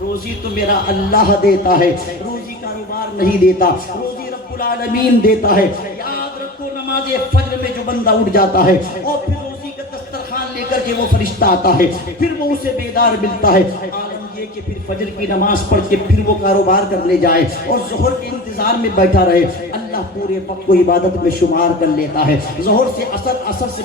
روزی تو میرا اللہ دیتا ہے, روزی کاروبار نہیں دیتا, روزی رب العالمین دیتا ہے. یاد رکھو نماز فجر میں جو بندہ اٹھ جاتا ہے اور پھر روزی کا دسترخوان لے کر کے وہ فرشتہ آتا ہے, پھر وہ اسے بیدار ملتا ہے. عالم یہ کہ پھر فجر کی نماز پڑھ کے پھر وہ کاروبار کرنے جائے اور ظہر کے انتظار میں بیٹھا رہے, اللہ پورے وقت کو عبادت میں شمار کر لیتا ہے. ظہر سے عصر, عصر سے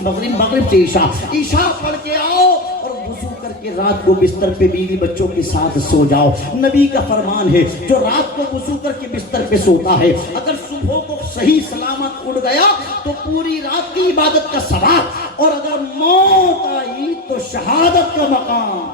مغرب, مغرب سے عشاء, عشاء پڑھ کے آؤ اور وضو کر کے رات کو بستر پہ بیوی بچوں کے ساتھ سو جاؤ. نبی کا فرمان ہے جو رات کو وضو کر کے بستر پہ سوتا ہے اگر صبح کو صحیح سلامت اٹھ گیا تو پوری رات کی عبادت کا ثواب, اور اگر موت آئی تو شہادت کا مقام.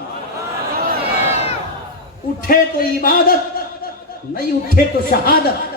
اٹھے تو عبادت, نہیں اٹھے تو شہادت.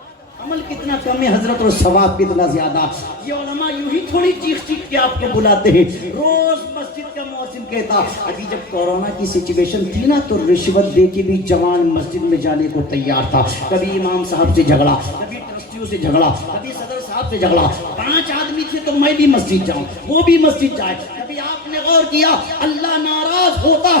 عمل کتنا کم ہے حضرت اور ثواب کتنا زیادہ. یہ علماء یوں ہی تھوڑی چیخ چیخ کے آپ کو بلاتے ہیں. روز مسجد کا مؤذن کہتا, ابھی جب کورونا کی سچویشن تھی نا تو رشوت دے کے بھی جوان مسجد میں جانے کو تیار تھا. کبھی امام صاحب سے جھگڑا, کبھی ٹرسٹیوں سے جھگڑا, کبھی صدر صاحب سے جھگڑا. 5 آدمی تھے تو میں بھی مسجد جاؤں, وہ بھی مسجد جائے. کبھی آپ نے غور کیا اللہ ناراض ناراض ہوتا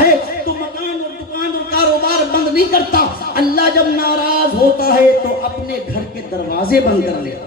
ہے تو مکان اور دکان اور کاروبار بند نہیں کرتا. اللہ جب ناراض ہوتا ہے تو اپنے گھر کے دروازے بند کر لیتا,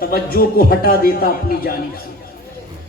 توجہ کو ہٹا دیتا اپنی جانب سے.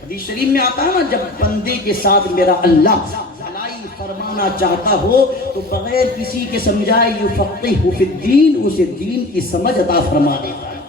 حدیث شریف میں آتا ہے نا, جب بندے کے ساتھ میرا اللہ بھلائی فرمانا چاہتا ہو تو بغیر کسی کے سمجھائے یفقہہ فی الدین, اسے دین کی سمجھ عطا فرما دیتا ہے,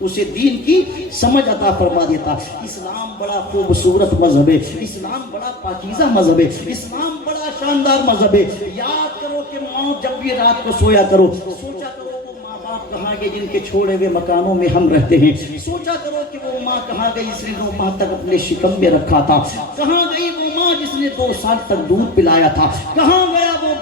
اسے دین کی سمجھ عطا فرما دیتا. اسلام بڑا خوبصورت مذہب ہے, اسلام بڑا پاکیزہ مذہب ہے, اسلام بڑا شاندار مذہب ہے. یاد کرو کہ موت جب بھی رات کو سویا کرو, سوچا کرو وہ ماں باپ کہاں گئے جن کے چھوڑے ہوئے مکانوں میں ہم رہتے ہیں. سوچا کرو کہ وہ ماں کہاں گئی جس نے 9 ماہ تک اپنے شکم میں رکھا تھا. کہاں گئی وہ ماں جس نے 2 سال تک دودھ پلایا تھا. کہاں گیا وہ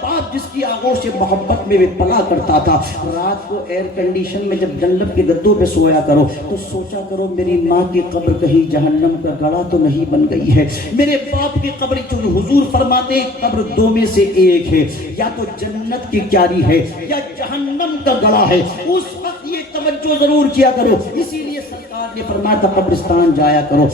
باپ جس کی آغوش محبت میں وہ پلا کرتا تھا. رات کو ایئر کنڈیشن میں جب جنت کے گدوں پہ سویا کرو تو سوچا کرو میری ماں کی قبر کہیں جہنم کا گڑھا تو نہیں بن گئی ہے. میرے باپ کی قبر جو حضور فرماتے ہیں قبر 2 میں سے ایک ہے, یا تو جنت کی کیاری ہے یا جہنم کا گڑھا ہے. اس وقت یہ توجہ ضرور کیا کرو. اسی لیے سرکار نے فرمایا تھا قبرستان جایا کرو,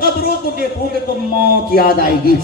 قبروں کو دیکھو گے تو موت یاد آئے گی.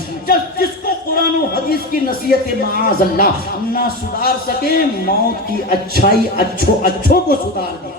جس کو قرآن و حدیث کی نصیحت معاذ اللہ نہ سدھار سکے, موت کی اچھائی اچھوں کو سدھار دے.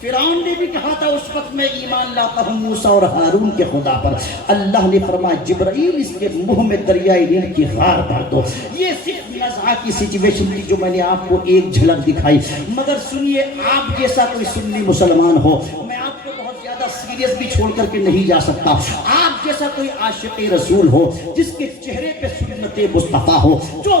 فرعون نے بھی کہا تھا اس وقت میں ایمان لاتا ہوں موسیٰ اور ہارون کے خدا پر. اللہ نے فرمایا جبرائیل اس کے منہ میں دریائے نیل کی غار بھر دو. یہ صرف نزعہ کی سچویشن تھی جو میں نے آپ کو ایک جھلک دکھائی. مگر سنیے, آپ جیسا کوئی سنی مسلمان ہو, میں آپ کو بہت زیادہ سیریس بھی چھوڑ کر کے نہیں جا سکتا. آپ جیسا کوئی عاشق رسول ہو, جس کے چہرے پہ سنت مصطفیٰ ہو, جو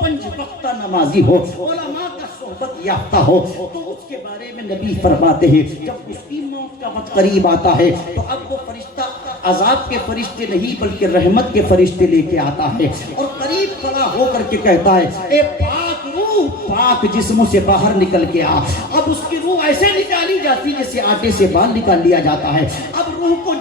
5 وقتہ نمازی ہو, علماء کا صحبت یافتہ ہو, تو اس کے بارے میں نبی فرماتے ہیں جب اس کی موت کا وقت قریب آتا ہے تو اب وہ فرشتہ عذاب کے فرشتے نہیں بلکہ رحمت کے فرشتے لے کے آتا ہے اور قریب کھڑا ہو کر کے کہتا ہے اے پاک روح, پاک جسموں سے باہر نکل کے آ. اب اس کی روح ایسے نکالی جاتی جیسے آٹے سے بال نکال لیا جاتا ہے. اب روح کو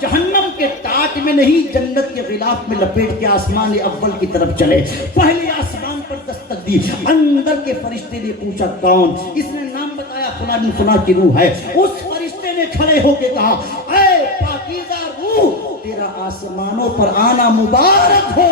جہنم کے ٹاٹ میں نہیں جنت کے غلاف میں لپیٹ کے آسمان اول کی طرف چلے. پہلے آسمان پر دستک دی, اندر کے فرشتے نے پوچھا کون, اس نے نام بتایا فلاں بن فلاں کی روح ہے. اس فرشتے نے کھڑے ہو کے کہا اے پاکیزہ روح, تیرا آسمانوں پر آنا مبارک ہو,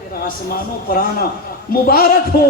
تیرا آسمانوں پر آنا مبارک ہو.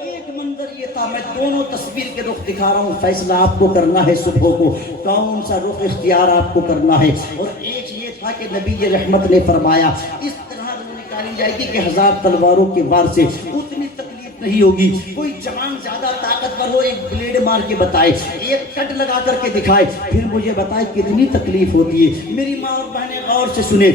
ایک منظر یہ تھا, میں دونوں تصویر کے رخ دکھا رہا ہوں, فیصلہ آپ کو کرنا ہے صبح کو کون سا رخ اختیار آپ کو کرنا ہے. اور ایک یہ تھا کہ نبی رحمت نے فرمایا اس طرح روح نکالی جائے گی کہ 1000 تلواروں کے وار سے اتنی تکلیف نہیں ہوگی. کوئی جوان زیادہ طاقتور ہو, ایک بلیڈ مار کے بتائے, ایک کٹ لگا کر کے دکھائے, پھر مجھے بتائے کتنی تکلیف ہوتی ہے. میری ماں اور بہنیں غور سے سنے,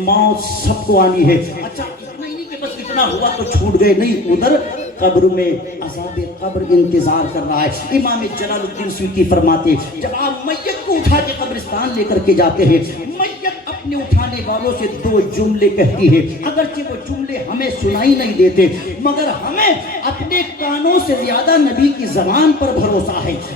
موت سب کو آنی ہے. اچھا اتنا ہی نہیں کہ بس اتنا ہوا تو چھوٹ گئے, نہیں, ادھر قبر میں عذاب قبر انتظار کر رہا ہے. امام جلال الدین سیوطی فرماتے جب آپ میت کو اٹھا کے قبرستان لے کر کے جاتے ہیں, میت اپنے اٹھانے والوں سے 2 جملے کہتی ہے. اگرچہ وہ جملے ہمیں سنائی نہیں دیتے مگر ہمیں اپنے کانوں سے زیادہ نبی کی زبان پر بھروسہ ہے,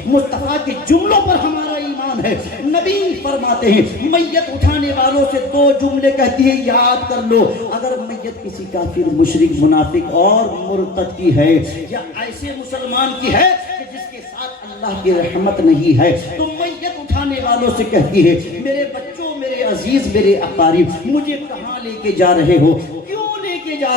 مصطفیٰ کے جملوں پر ہمارا ایمان ہے. نبی فرماتے ہیں میت اٹھانے والوں سے 2 جملے کہتی ہے, یاد کر لو. اگر میت کسی کافر, مشرک, منافق اور مرتد کی ہے یا ایسے مسلمان کی ہے کہ جس کے ساتھ اللہ کی رحمت نہیں ہے, تو میت اٹھانے والوں سے کہتی ہے میرے بچوں, میرے عزیز, میرے اقارب, مجھے کہاں لے کے جا رہے ہو, کیوں لے کے جا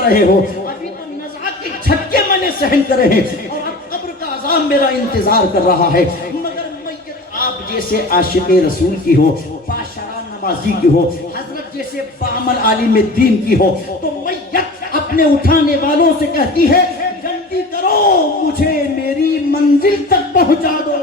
رہے ہو؟ ابھی تو نزعہ کے جھٹکے میں نے سہن کرے ہیں اور اب قبر کا عذاب میرا انتظار کر رہا ہے. مگر میت آپ جیسے عاشق رسول کی ہو, پاشا نمازی کی ہو, حضرت جیسے بعمل عالم دین کی ہو, تو میت اپنے اٹھانے والوں سے کہتی ہے جلدی کرو, مجھے میری منزل تک پہنچا دو.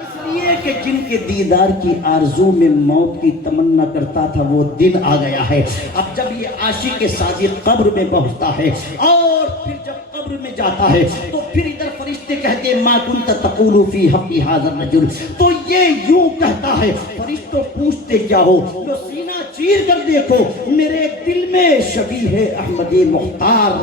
اس لیے کہ جن کے دیدار کی آرزو میں موت کی تمنا کرتا تھا وہ دن آ گیا ہے. اب جب یہ عاشق صادق قبر میں پہنچتا ہے اور پھر جب قبر میں جاتا ہے تو پھر ادھر فرشتے کہتے ما کنت تقول فی حق ھذا الرجل, تو یہ یوں کہتا ہے. فرشتوں پوچھتے کیا ہو, جو سینہ چیر کر دیکھو, میرے دل میں شبیہ احمد مختار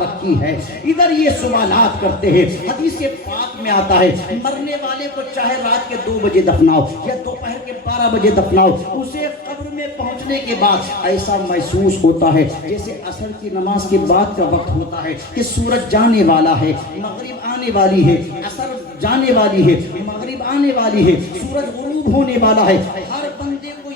رکھی ہے. ادھر یہ سوالات کرتے ہیں. حدیث پاک میں آتا ہے مرنے والے کو چاہے رات کے 2 بجے دفناؤ یا دوپہر کے 12 بجے دفناؤ, اسے قبر میں پہنچنے کے بعد ایسا محسوس ہوتا ہے جیسے عصر کی نماز کے بعد کا وقت ہوتا ہے کہ سورج جانے والا ہے, مغرب آنے والی ہے, عصر جانے والی ہے, مغرب آنے والی ہے, سورج غروب ہونے والا ہے. ہر بندے کو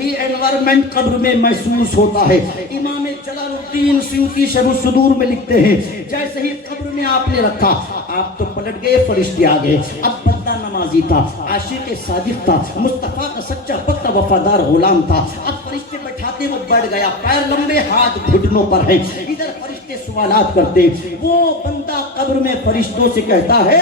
ہی انوائرمنٹ قبر میں محسوس ہوتا ہے۔ امام جلال الدین سیوطی شرح الصدور میں لکھتے ہیں جیسے ہی قبر میں آپ نے رکھا آپ تو پلٹ گئے، فرشتے آ گئے۔ اب بندہ نمازی تھا، عاشق صادق تھا، مصطفیٰ کا سچا پکا وفادار غلام تھا۔ اب فرشتے بیٹھاتے وہ بڑھ گیا، پیر لمبے، ہاتھ گھٹنوں پر ہیں، ادھر فرشتے سوالات کرتے۔ وہ بندہ قبر میں فرشتوں سے کہتا ہے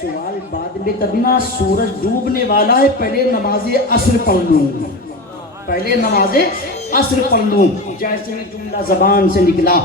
سوال بعد میں کرنا، سورج ڈوبنے والا ہے، پہلے نماز عصر پڑھ لوں، پہلے نماز عصر پڑھ لوں۔ جیسے ہی جملہ زبان سے نکلا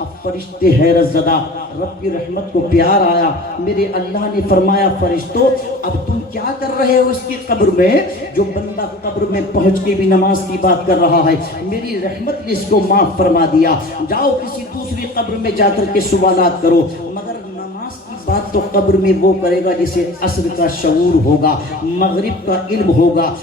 اب فرشتے حیرت زدہ، رب کی رحمت کو پیار آیا۔ میرے اللہ نے فرمایا فرشتوں اب تم کیا کر رہے ہو اس کی قبر میں؟ جو بندہ قبر میں پہنچ کے بھی نماز کی بات کر رہا ہے، میری رحمت نے اس کو معاف فرما دیا، جاؤ کسی دوسری قبر میں جا کر کے سوالات کرو۔ مگر نماز کی بات تو قبر میں وہ کرے گا جسے عصر کا شعور ہوگا، مغرب کا علم ہوگا۔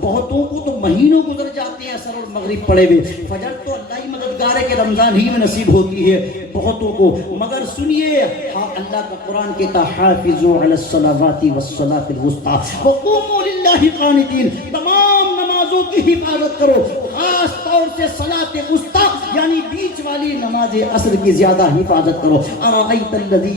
بہتوں کو تو مہینوں گزر جاتے ہیں عصر اور مغرب پڑے ہوئے، فجر تو اللہ ہی مددگار ہے کہ رمضان ہی میں نصیب ہوتی ہے بہتوں کو۔ مگر سنیے ہاں اللہ کا قرآن کہتا حافظوا علی الصلوات والصلاۃ الوسطی وقوموا للہ قانتین، تمام نمازوں کی حفاظت کرو، خاص طور سے صلاۃ وسطی یعنی بیچ والی نماز عصر کی زیادہ حفاظت کرو۔ ارأیت الذی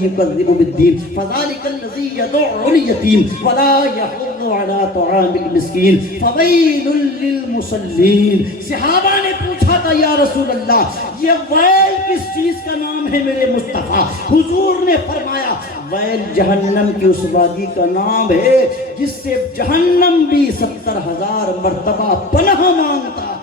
یکذب بالدین فذلک الذی یدع الیتیم ولا یحض علی طعام المسکین فویل للمصلین۔ صحابہ نے پوچھا تھا یا رسول اللہ یہ ویل کس چیز کا نام ہے میرے مصطفیٰ؟ حضور نے فرمایا ویل جہنم کی اس وادی کا نام ہے جس سے جہنم بھی 70,000 مرتبہ پناہ مانگتا ہے۔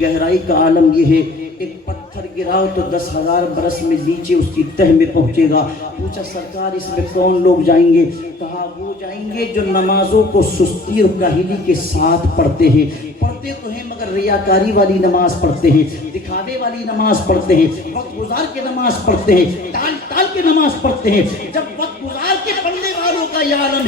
گہرائی کا عالم یہ ہے ایک پتھر گراؤ تو 10,000 برس میں نیچے اس کی تہ میں پہنچے گا۔ پوچھا سرکار اس میں کون لوگ جائیں گے؟ کہا وہ جائیں گے جو نمازوں کو سستی اور کاہلی کے ساتھ پڑھتے ہیں، پڑھتے تو ہیں مگر ریاکاری والی نماز پڑھتے ہیں، دکھاوے والی نماز پڑھتے ہیں، وقت گزار کے نماز پڑھتے ہیں، ٹال ٹال کے نماز پڑھتے ہیں۔ جب وقت گزار کے پڑھنے والوں کا یہ عالم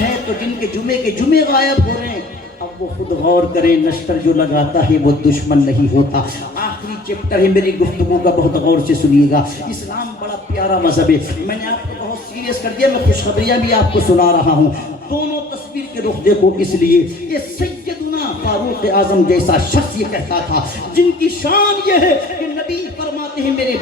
ہے تو جن کے جمعے غائب ہو رہے ہیں اب وہ خود غور کریں، نشتر جو لگاتا ہے وہ دشمن نہیں ہوتا۔ آخری چیپٹر ہے میری گفتگو کا، بہت غور سے سنیے گا۔ اسلام بڑا پیارا مذہب ہے، میں نے آپ کو بہت سیریس کر دیا، میں خوشخبریاں بھی آپ کو سنا رہا ہوں۔ دونوں تصویر کے رخ دیکھو اس لیے یہ سیدنا فاروق اعظم جیسا شخص یہ کہتا تھا جن کی شان یہ ہے کہ نبی فرماتے ہیں میرے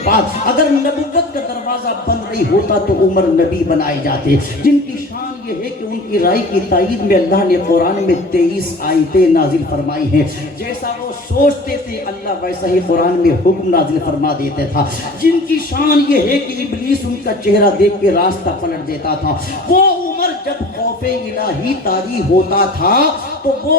بعد اگر نبوت کا دروازہ بند نہیں ہوتا تو عمر نبی بنائے جاتے، جن کی شان یہ ہے کہ ان کی رائے کی تائید میں اللہ نے قرآن میں 23 آیتیں نازل فرمائی ہیں، جیسا وہ سوچتے تھے اللہ ویسا ہی قرآن میں حکم نازل فرما دیتا تھا، جن کی شان یہ ہے کہ ابلیس ان کا چہرہ دیکھ کے راستہ پلٹ دیتا تھا۔ وہ عمر جب خوف الہی طاری ہوتا تھا تو وہ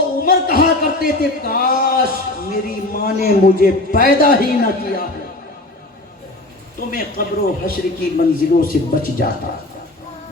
عمر کہا کرتے تھے کاش میری ماں نے مجھے پیدا ہی نہ کیا ہے تو میں قبر و حشر کی منزلوں سے بچ جاتا،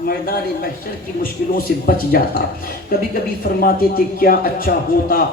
میدان محشر کی مشکلوں سے بچ جاتا۔ کبھی کبھی فرماتے تھے کیا اچھا ہوتا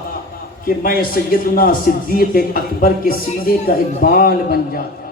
کہ میں سیدنا صدیق اکبر کے سینے کا اقبال بن جاتا،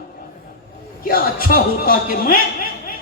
کیا اچھا ہوتا کہ میں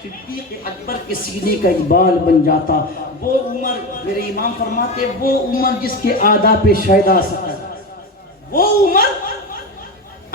صدیق اکبر کے سینے کا اقبال بن جاتا۔ وہ عمر میرے امام فرماتے وہ عمر جس کے آدھا پہ شیدا سقر، وہ عمر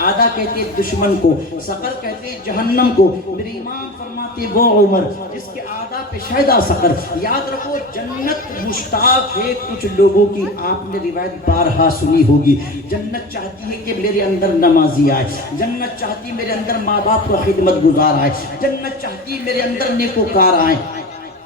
آدھا کہتے دشمن کو، سقر کہتے جہنم کو، میرے امام فرماتے وہ عمر جس کے آدھا پہ شیدا سقر۔ یاد رکھو جنت مشتاق ہے کچھ لوگوں کی، آپ نے روایت بارہا سنی ہوگی، جنت چاہتی ہے کہ میرے اندر نمازی آئے، جنت چاہتی میرے اندر ماں باپ کا خدمت گزار آئے، جنت چاہتی میرے اندر نیکوکار آئے۔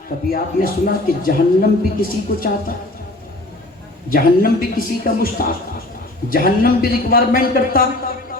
کبھی آپ نے سنا کہ جہنم بھی کسی کو چاہتا، جہنم بھی کسی کا مشتاق، جہنم بھی ریکوائرمنٹ کرتا؟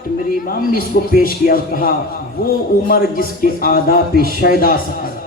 تو میرے امام نے اس کو پیش کیا اور کہا وہ عمر جس کے آدھا پہ شیدا سقر،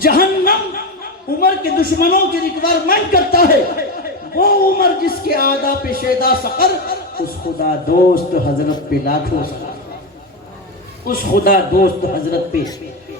جہنم عمر کے دشمنوں کی ریکوائرمنٹ کرتا ہے، وہ عمر جس کے آدھا پہ شیدا سقر، اس خدا دوست حضرت پہ لاکھوں سلام، اس خدا دوست حضرت پہ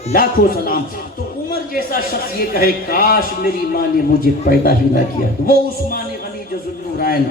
لاکھوں سلام۔ تو عمر جیسا شخص یہ کہے کاش میری ماں نے مجھے پیدا ہی نہ کیا، وہ عثمان غنی جو ذوالنورین،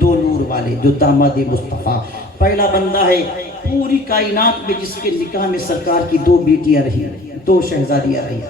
دو نور والے، جو داماد مصطفیٰ، پہلا بندہ ہے پوری کائنات میں جس کے نکاح میں سرکار کی 2 بیٹیاں رہی، 2 شہزادیاں رہی،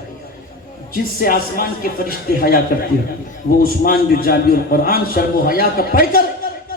جس سے آسمان کے فرشتے حیا کرتے ہیں، وہ عثمان جو جامع القرآن شرم و حیا کا پیکر،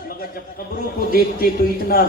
مگر جب قبروں کو دیکھتے تو اتنا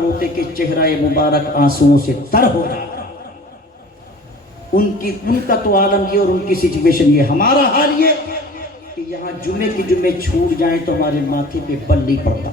روتے کہ چہرہ مبارک آنسوؤں سے تر ہو رہا۔ ان کا تو عالم یہ اور ان کی سچویشن یہ، ہمارا حال یہ کہ یہاں جمعے کی جمعے چھوٹ جائیں تو ہمارے ماتھے پہ بل نہیں پڑتا.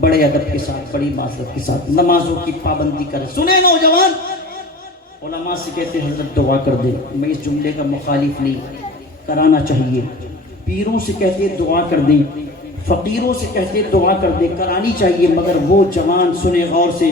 بڑے ادب کے ساتھ, بڑی معذرت کے ساتھ نمازوں کی پابندی کریں. سنیں نوجوان, علماء سے کہتے ہیں حضرت دعا کر دیں. میں اس جملے کا مخالف نہیں, کرانا چاہیے. پیروں سے کہتے ہیں دعا کر دیں, فقیروں سے کہتے ہیں دعا کر دیں, کرانی چاہیے. مگر وہ جوان سنیں غور سے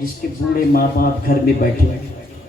جس کے بوڑھے ماں باپ گھر میں بیٹھے ہیں,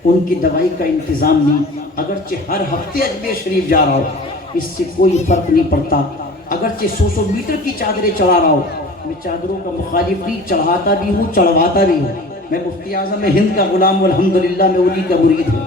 ان کی دوائی کا انتظام نہیں, اگرچہ ہر ہفتے اجمیر شریف جا رہا ہو, اس سے کوئی فرق نہیں پڑتا. اگرچہ 100 میٹر کی چادریں چڑھا رہا ہو, میں چادروں کا مخالف نہیں, چڑھاتا بھی ہوں, چڑھواتا بھی ہوں. میں مفتی اعظم ہند کا غلام والحمدللہ میں انہی کا مرید ہوں,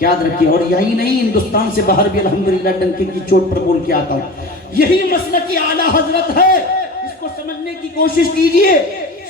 یاد رکھیے. اور یہی نہیں, ہندوستان سے باہر بھی الحمدللہ ڈنکے کی چوٹ پر بول کے آتا ہوں. یہی مسلک اعلیٰ حضرت ہے, اس کو سمجھنے کی کوشش کیجئے.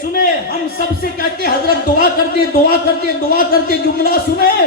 سنیں, ہم سب سے کہتے ہیں حضرت دعا کر دے, دعا کر دے, دعا کر دے. جملہ سنیں,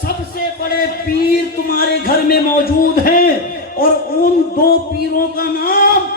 سب سے بڑے پیر تمہارے گھر میں موجود ہیں, اور ان 2 پیروں کا نام,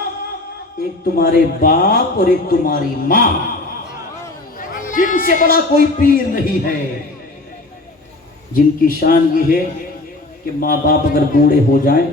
ایک تمہارے باپ اور ایک تمہاری ماں. جن سے بڑا کوئی پیر نہیں ہے, جن کی شان یہ ہے کہ ماں باپ اگر بوڑھے ہو جائیں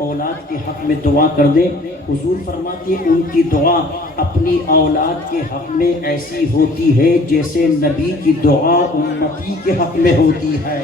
اولاد کے حق میں دعا کر دیں. حضور فرماتے ہیں ان کی دعا اپنی اولاد کے حق میں ایسی ہوتی ہے جیسے نبی کی دعا امتی کے حق میں ہوتی ہے.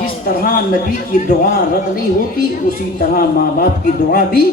جس طرح نبی کی دعا رد نہیں ہوتی, اسی طرح ماں باپ کی دعا بھی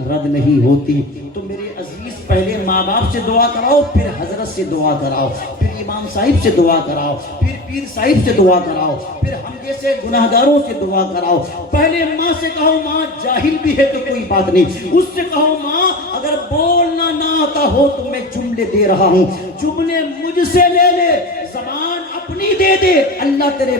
رد نہیں ہوتی. تو میرے عزیز, پہلے ماں باپ سے دعا کراؤ, پھر حضرت سے دعا کراؤ, پھر امام صاحب سے دعا کراؤ, پھر پیر صاحب سے دعا کراؤ, پھر ہم جیسے گناہگاروں سے دعا کراؤ. پہلے ماں سے کہو, ماں جاہل بھی ہے تو کوئی بات نہیں, اس سے کہو ماں اگر بولنا نہ آتا ہو تو میں جملے دے رہا ہوں, جملے مجھ سے لے لے, زبان اپنی دے دے, اللہ تیرے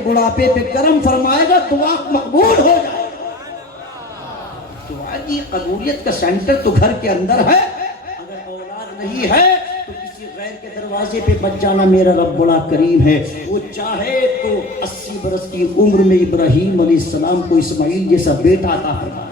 بڑھاپے پہ کرم فرمائے گا, دعا مقبول ہو جائے. دعا کی قبولیت کا سینٹر تو گھر کے اندر ہے. اگر اولاد نہیں ہے تو کسی غیر کے دروازے پہ مت جانا, میرا رب بڑا کریم ہے. وہ چاہے تو 80 برس کی عمر میں ابراہیم علیہ السلام کو اسماعیل جیسا بیٹا عطا فرمائے,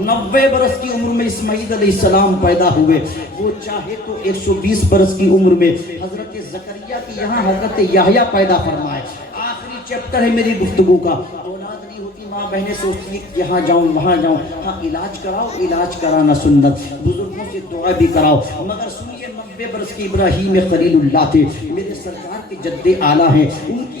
90 برس کی عمر میں اسماعیل علیہ السلام پیدا ہوئے. وہ چاہے تو 120 برس کی عمر میں حضرت زکریا کی یہاں حضرت یحییٰ پیدا فرمائے. آخری چیپٹر ہے میری گفتگو کا. اولاد نہیں ہوتی, ماں بہنیں سوچتی ہیں یہاں جاؤں وہاں جاؤں. ہاں علاج کراؤ, علاج کرانا سنت, بزرگوں سے دعا بھی کراؤ. مگر سنیے, 90 برس کی ابراہیم خلیل اللہ تھے, میرے سرکار کے جد اعلیٰ ہیں. ان کی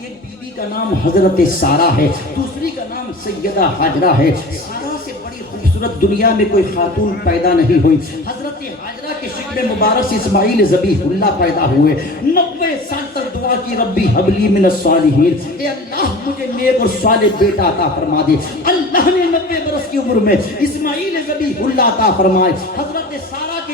ایک بیوی کا نام حضرت سارہ ہے, دوسری کا نام سیدہ ہاجرہ ہے. سارہ سے بڑی خوبصورت دنیا میں کوئی خاتون پیدا نہیں ہوئی. حضرت ہاجرہ کے شکل مبارک سے اسماعیل ذبیح اللہ پیدا ہوئے. 90 سال تک دعا کی, ربی حبلی من الصالحین, اے اللہ مجھے نیک اور صالح بیٹا عطا فرما دے. اللہ نے 90 برس کی عمر میں اسماعیل ذبیح اللہ عطا فرمائے. حضرت سارہ کے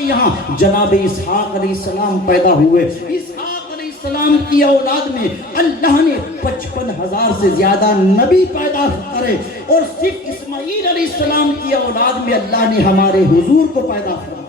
یہاں جناب اسحاق علیہ السلام پیدا ہوئے. اسحاق علیہ السلام کی اولاد میں اللہ نے 55,000 سے زیادہ نبی پیدا کرے, اور صرف اسماعیل علیہ السلام کی اولاد میں اللہ نے ہمارے حضور کو پیدا فرمایا.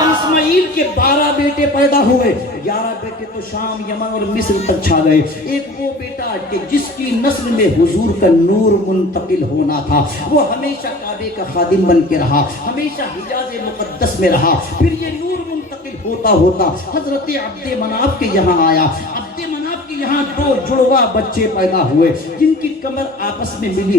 اسماعیل کے 12 بیٹے پیدا ہوئے, 11 بیٹے تو شام, یمن اور مصر تک چھا گئے. ایک وہ بیٹا کہ جس کی نسل میں حضور کا نور منتقل ہونا تھا, وہ ہمیشہ کعبے کا خادم بن کے رہا, ہمیشہ حجاز مقدس میں رہا. پھر یہ نور منتقل ہوتا ہوتا حضرت عبد مناف کے یہاں آیا. عبد مناف کے یہاں 2 جڑواں بچے پیدا ہوئے جن کی کمر آپس میں ملی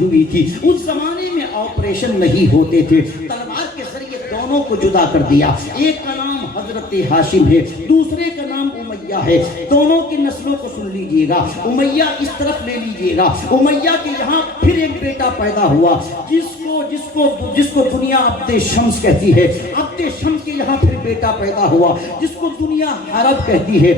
ہوئی تھی. اس زمانے میں آپریشن نہیں ہوتے تھے, تلوار کے ذریعے دونوں کو جدا کر دیا. ایک کا نام حضرت ہاشم ہے, دوسرے کا نام امیہ ہے. دونوں کی نسلوں کو سن لیجئے گا, امیہ اس طرف لے لیجئے گا. امیہ کے یہاں پھر ایک بیٹا پیدا ہوا جس کو دنیا عبد شمس کہتی ہے. عبد شمس کے یہاں پھر بیٹا پیدا ہوا جس کو دنیا حرب کہتی ہے.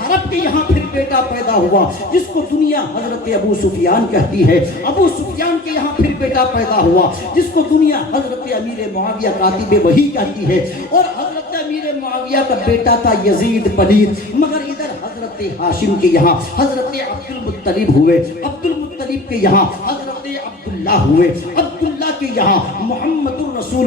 حرب کے یہاں پھر بیٹا پیدا ہوا جس کو دنیا حضرت ابو سفیان کہتی ہے. ابو سفیان کے یہاں پھر بیٹا پیدا ہوا جس کو دنیا حضرت امیر معاویہ کاتب وحی کہتی ہے. اور حضرت امیر معاویہ کا بیٹا تھا یزید پلید. مگر ادھر حضرت ہاشم کے یہاں حضرت عبد المطلب ہوئے, عبد المطلب کے یہاں حضرت عبداللہ ہوئے, عبداللہ کے یہاں محمد الرسول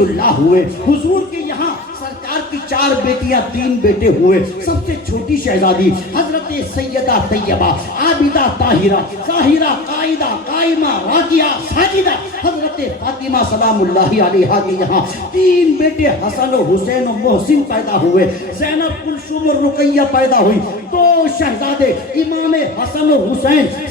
اللہ ہوئے. حضور کے یہاں سرکار کی 4 بیٹیاں 3 بیٹے ہوئے. سب سے چھوٹی شہزادی حضرت سیدہ طیبہ عابدہ طاہرہ ظاہرہ قائدہ قائمہ راکعہ ساجدہ حضرت فاطمہ سلام اللہ علیہا کے یہاں 3 بیٹے حسن و حسین و محسن پیدا ہوئے. زینب کلثوم اور رقیہ پیدا ہوئی. 2 شہزادے امام حسن و حسین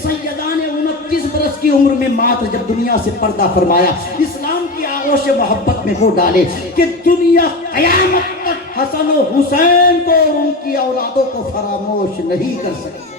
سیدان 29 برس کی عمر میں ماتر جب دنیا سے پردہ فرمایا. اسلام کی آغوش محبت میں وہ ڈالے کہ دنیا قیامت تک حسن و حسین کو اور ان کی اولادوں کو فراموش نہیں کر سکتی۔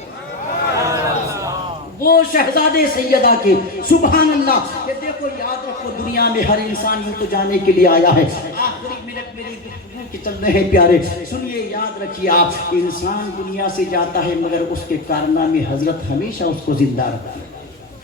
وہ شہزادے سیدہ کے سبحان اللہ کہ دیکھو یاد رکھو دنیا میں ہر انسان یوں تو جانے کے لیے آیا ہے۔ آخری منٹ میری گفتگو کے چل رہے ہیں پیارے، سنیے یاد رکھیے آپ، انسان دنیا سے جاتا ہے مگر اس کے کارنامے حضرت ہمیشہ اس کو زندہ رکھتی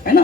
ہے نا۔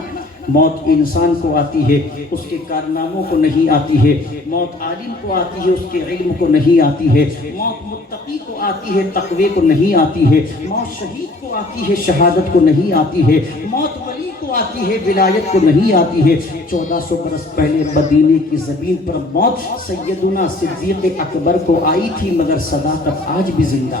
موت انسان کو آتی ہے، اس کے کارناموں کو نہیں آتی ہے۔ موت عالم کو آتی ہے، اس کے علم کو نہیں آتی ہے۔ موت متقی کو آتی ہے، تقوی کو نہیں آتی ہے۔ موت شہید کو آتی ہے، شہادت کو نہیں آتی ہے۔ موت ولی کو آتی ہے، ولایت کو نہیں آتی ہے۔ 1400 برس پہلے مدینے کی زمین پر موت سیدنا صدیق اکبر کو آئی تھی مگر صداقت آج بھی زندہ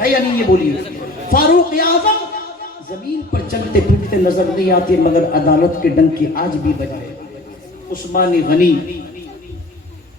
ہے یا نہیں؟ یہ بولیے۔ فاروق اعظم زمین پر چلتے پھرتے نظر نہیں آتے مگر عدالت کے ڈنکے آج بھی بج رہے۔ عثمان غنی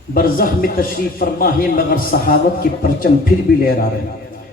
برزخ میں تشریف فرما ہے مگر صحابت کے پرچم پھر بھی لہرا رہے۔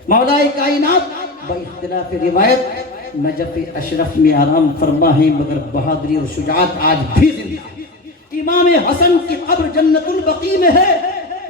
مولا کائنات با اختلاف روایت نجف اشرف میں آرام فرما ہے مگر بہادری اور شجاعت آج بھی زندہ ہے۔ امام حسن کی قبر جنت البقیع میں ہے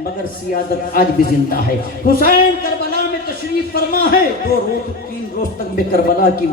مگر سیادت آج بھی زندہ ہے۔ حسین کربلا میں تشریف فرما ہے، 3 روز تک میں کربلا کی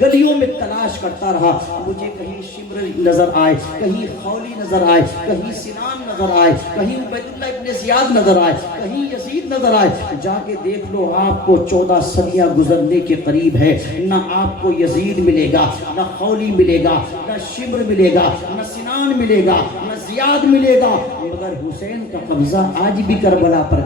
گلیوں میں تلاش کرتا رہا، مجھے کہیں شمر نظر آئے، کہیں خولی نظر آئے، کہیں سنان نظر آئے، کہیں عبید اللہ ابن زیاد نظر آئے، کہیں یزید نظر آئے۔ جا کے دیکھ لو، آپ کو 14 صدیاں گزرنے کے قریب ہے، نہ آپ کو یزید ملے گا، نہ خولی ملے گا، نہ شمر ملے گا، نہ سنان ملے گا، نہ زیاد ملے گا، مگر حسین کا قبضہ آج بھی کربلا پر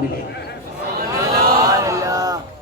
ملے گا۔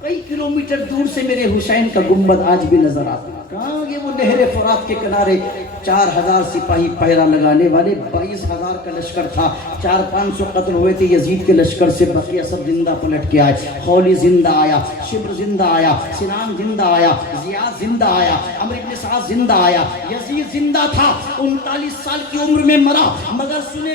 کئی کلومیٹر دور سے میرے حسین کا گنبد آج بھی نظر آتا ہے۔ کہاں یہ وہ نہر فرات کے کنارے 4000 سپاہی پہرا لگانے والے، 22000 کا لشکر تھا، 400-500 قتل ہوئے تھے یزید کے لشکر سے، بقیہ سب زندہ پلٹ کے آئے۔ خولی زندہ آیا، شبر زندہ آیا، سنان زندہ آیا، زیاد زندہ آیا، عمرو بن سعد زندہ آیا، یزید زندہ تھا، 39 سال کی عمر میں مرا مگر سنے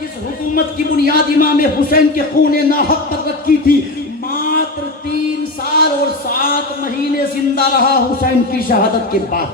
جس حکومت کی بنیاد امام حسین کے خون ناحق پر رکھی تھی، ماتر 3 سال اور 7 مہینے زندہ رہا حسین کی شہادت کے بعد۔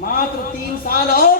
ماتر 3 سال اور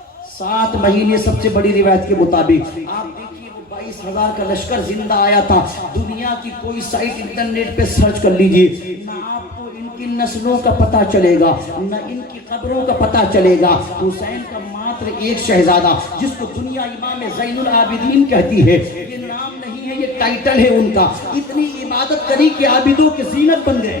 7 مہینے سب سے بڑی روایت کے مطابق۔ آپ دیکھیے وہ 22,000 کا لشکر زندہ آیا تھا۔ دنیا کی کوئی سائٹ انٹرنیٹ پہ سرچ کر لیجئے، نہ آپ کو ان کی نسلوں کا پتہ چلے گا، نہ ان کی قبروں کا پتہ چلے گا۔ حسین کا ماتر ایک شہزادہ جس کو دنیا امام زین العابدین کہتی ہے، یہ نام نہیں ہے، یہ ٹائٹل ہے ان کا۔ اتنی عبادت کری کہ عابدوں کے زینت بن گئے،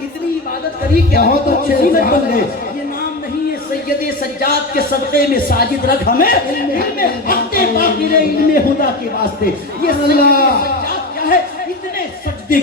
اتنی عبادت کری کہ بہت اچھے زینت بن گئے۔ یہ نام نہیں ہے، سید سجاد کے صدقے میں ساجد رکھ ہمیں علم حق باقر علم خدا کے واسطے۔ یہ سجاد کیا ہے؟ اتنے سجدے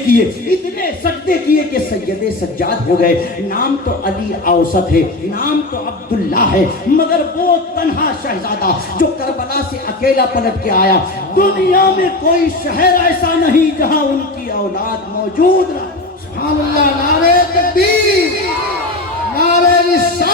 کیے کہ سید سجاد ہو گئے۔ نام تو علی اوسط ہے، نام تو عبداللہ ہے، مگر وہ تنہا شہزادہ جو کربلا سے اکیلا پلٹ کے آیا۔ دنیا میں کوئی شہر ایسا نہیں جہاں ان کی اولاد موجود نہ۔ سبحان اللہ، نعرہ تکبیر، نعرہ رسالت۔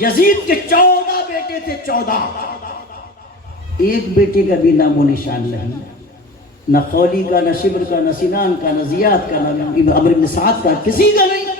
یزید کے 14 بیٹے تھے، 14، ایک بیٹے کا بھی نام و نشان نہیں، نہ خولی کا، نہ شبر کا، نہ سنان کا، نہ زیاد کا، نہ عمرو بن سعد کا، کسی کا نہیں۔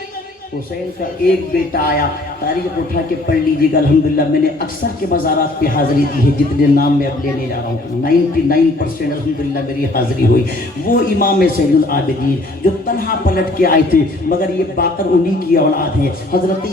حسین کا ایک بیٹا آیا، تاریخ اٹھا کے پڑھ لیجیے گا۔ الحمدللہ میں نے اکثر کے مزارات پہ حاضری دی ہے، جتنے نام میں اب لینے جا رہا ہوں 99% الحمدللہ میری حاضری ہوئی۔ وہ امام زین العابدین جو تنہا پلٹ کے آئے تھے، مگر یہ باقر انہی کی اولاد ہے۔ حضرت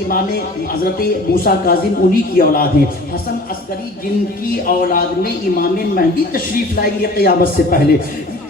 موسیٰ کاظم انہی کی اولاد ہے۔ حسن عسکری جن کی اولاد میں امام مہدی تشریف لائیں گے قیامت سے پہلے،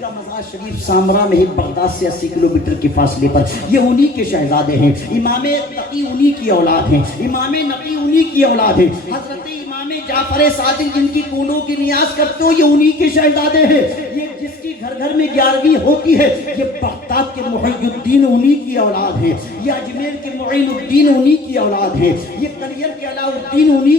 مزار شریف سامرا میں بغداد سے 80 کلومیٹر کے فاصلے پر، یہ انہی کے شہزادے ہیں۔ امام تقی انہی کی اولاد ہیں، امام نقی انہی کی اولاد ہیں۔ حضرت امام جعفر صادق جن کی کونوں کی نیاز کرتے ہو، یہ انہی کے شہزادے ہیں۔ یہ جس کی گھر گھر میں 11ویں ہوتی ہے، یہ بغداد کے محی الدین انہی کی اولاد ہیں، یہ اجمیر کے معین الدین انہی کی اولاد ہیں، یہ کلیر کے علاء الدین انہی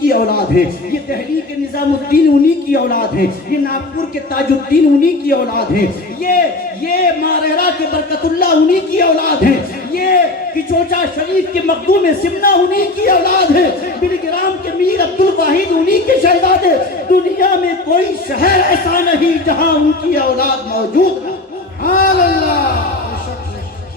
کی اولاد ہیں، یہ دہلی کے نظام الدین انہی کی اولاد ہیں، یہ ناگپور کے تاج الدین انہی کی اولاد ہیں، یہ مارہرہ کے برکت اللہ انہی کی اولاد ہیں، یہ کچوچا شریف کے مخدوم سمنہ انہی کی اولاد ہے، بلگرام کے میر عبدالواحد انہی کے شہزادے۔ دنیا میں کوئی شہر ایسا نہیں جہاں ان کی اولاد موجود ہے۔ سبحان اللہ،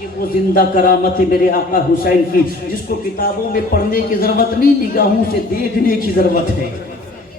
یہ وہ زندہ کرامت ہے میرے آقا حسین کی، جس کو کتابوں میں پڑھنے کی ضرورت نہیں، نگاہوں سے دیکھنے کی ضرورت ہے۔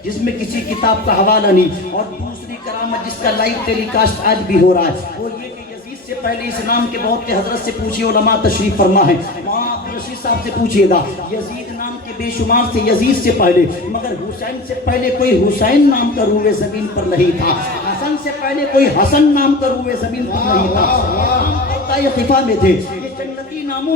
جس میں کسی کتاب کا حوالہ نہیں. اور دوسری کرامت جس کا لائیو ٹیلی کاسٹ آج بھی ہو رہا ہے وہ یہ کہ یزید سے پہلے اس نام کے بہت کے حضرت سے پوچھئے، علماء تشریف فرما ہے، وہاں عبدالرشید صاحب سے پوچھئے گا، یزید نام کے بے شمار سے یزید سے پہلے، مگر حسین سے پہلے کوئی حسین نام کا روئے زمین پر نہیں تھا، حسن سے پہلے کوئی حسن نام کا روئے زمین پر نہیں تھا. یہ خفا میں تھے. یہ جنتی ناموں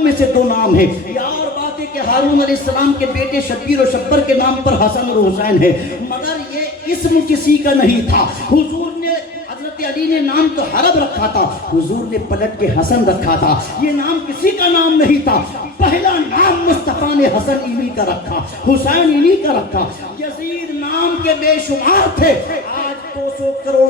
میں سے دو نام ہیں. یہ اور بات ہے کہ ہارون علیہ السلام کے بیٹے شبیر و شبر کے نام پر حسن اور حسین ہے، مگر یہ اسم کسی کا نہیں تھا. حضور نے حضرت علی نے نام تو حرب رکھا تھا، حضور نے پلٹ کے حسن رکھا تھا. یہ نام کسی کا نام نہیں تھا. پہلا نام مصطفیٰ نے حسن انہی کا رکھا، حسین انہی کا رکھا. یزید نام کے بے شمار تھے. آج 200 کروڑ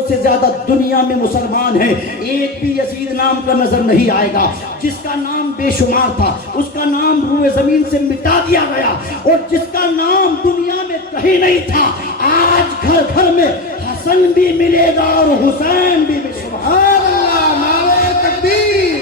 سے زیادہ دنیا میں مسلمان ہیں، ایک بھی یزید نام کا نظر نہیں آئے گا. جس کا نام بے شمار تھا اس کا نام روئے زمین سے مٹا دیا گیا، اور جس کا نام دنیا میں کہیں نہیں تھا آج گھر گھر میں حسن بھی ملے گا اور حسین بھی. سبحان اللہ، نعرہ تکبیر،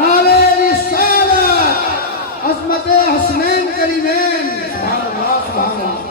نعرہ رسالت، عظمت حسنین کریمین. سبحان اللہ، سبحان اللہ.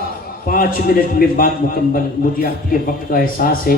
5 منٹ میں بات مکمل. مجھے آپ کے وقت کا احساس ہے،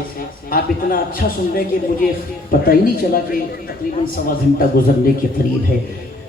آپ اتنا اچھا سن رہے کہ مجھے پتہ ہی نہیں چلا کہ تقریباً 1.25 گھنٹہ گزرنے کے قریب ہے.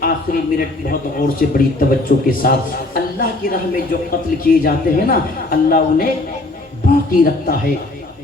آخری منٹ بہت غور سے بڑی توجہ کے ساتھ. اللہ کی راہ میں جو قتل کیے جاتے ہیں نا، اللہ انہیں باقی رکھتا ہے.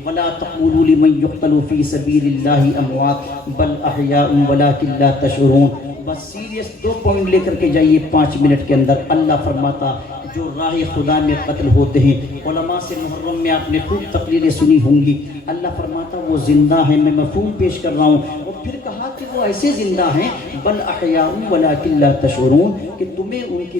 وَلَا تَقُولُوا لِمَنْ يُقْتَلُ فِي سَبِيلِ اللَّهِ أَمْوَاتٌ بَلْ أَحْيَاءٌ وَلَكِنْ لَا تَشْعُرُونَ. بس سیریس 2 پوائنٹ لے کر کے جائیے 5 منٹ کے اندر. اللہ فرماتا جو راہ خدا میں قتل ہوتے ہیں، علماء سے محرم میں آپ نے خوب تقریریں سنی ہوں گی، اللہ فرماتا وہ زندہ ہیں. میں مفہوم پیش کر رہا ہوں. اور پھر کہا کہ وہ ایسے زندہ ہیں بل احیاء ولکن لا تشعرون، کہ تمہیں ان کی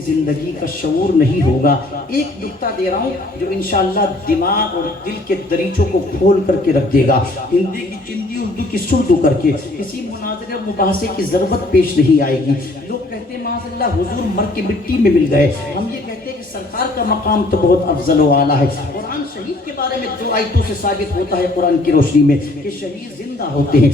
زندگی کا شعور نہیں ہوگا. ایک نکتہ دے رہا ہوں جو انشاءاللہ دماغ اور دل کے دریچوں کو کھول کر کے رکھ دے گا. ہندی کی چندی اردو کی سردو کر کے کسی مناظرے مباحثے کی ضرورت پیش نہیں آئے گی. لوگ کہتے ہیں معاذ اللہ حضور مر کے مٹی میں مل گئے. ہم یہ کہتے ہیں کہ سرکار کا مقام تو بہت افضل و اعلیٰ ہے. قرآن شہید کے بارے میں 2 آیتوں سے ثابت ہوتا ہے قرآن کی روشنی میں کہ شہید زندہ ہوتے ہیں.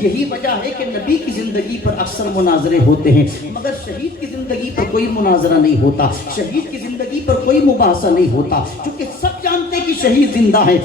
یہی وجہ ہے کہ نبی کی زندگی پر اکثر مناظرے ہوتے ہیں، مگر شہید کی زندگی پر کوئی مناظرہ نہیں ہوتا، شہید کی زندگی پر کوئی مباحثہ نہیں ہوتا، چونکہ سب جانتے ہیں کہ شہید زندہ ہے.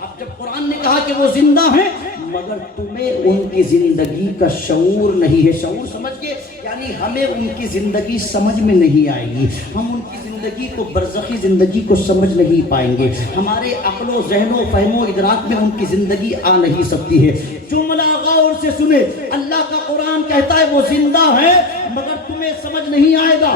اب جب قرآن نے کہا کہ وہ زندہ ہیں مگر تمہیں ان کی زندگی کا شعور نہیں ہے. شعور سمجھ کے یعنی ہمیں ان کی زندگی سمجھ میں نہیں آئے گی، ہم ان کی زندگی کو برزخی زندگی کو سمجھ نہیں پائیں گے، ہمارے عقل و ذہن و فہم و ادراک میں ان کی زندگی آ نہیں سکتی ہے. جملہ غور سے سنے، اللہ کا قرآن کہتا ہے وہ زندہ ہے مگر تمہیں سمجھ نہیں آئے گا.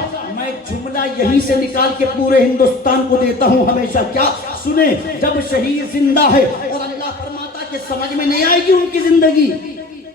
میں جملہ یہیں سے نکال کے پورے ہندوستان کو دیتا ہوں ہمیشہ. کیا سنیں، جب شہید زندہ ہے اور اللہ فرماتا کہ سمجھ میں نہیں آئے گی ان کی زندگی،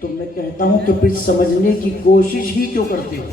تو میں کہتا ہوں کہ پھر سمجھنے کی کوشش ہی کیوں کرتے ہو؟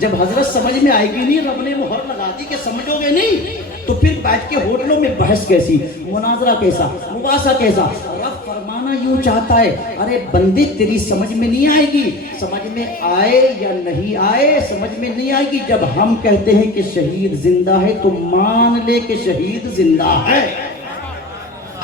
جب حضرت سمجھ میں آئے گی نہیں، رب نے مہر لگا دی کہ سمجھو گے نہیں، تو پھر بیٹھ کے ہوٹلوں میں بحث کیسی، مناظرہ کیسا، مباحثہ کیسا؟ رب فرمانا یوں چاہتا ہے ارے بندے تیری سمجھ میں نہیں آئے گی. سمجھ میں آئے یا نہیں آئے، سمجھ میں نہیں آئے گی. جب ہم کہتے ہیں کہ شہید زندہ ہے تو مان لے کہ شہید زندہ ہے.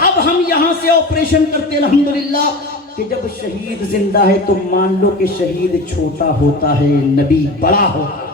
اب ہم یہاں سے آپریشن کرتے الحمدللہ کہ جب شہید زندہ ہے تو مان لو کہ شہید چھوٹا ہوتا ہے، نبی بڑا ہوتا ہے.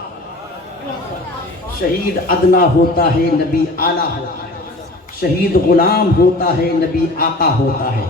شہید ادنا ہوتا ہے، نبی اعلیٰ ہوتا ہے. شہید غلام ہوتا ہے، نبی آقا ہوتا ہے.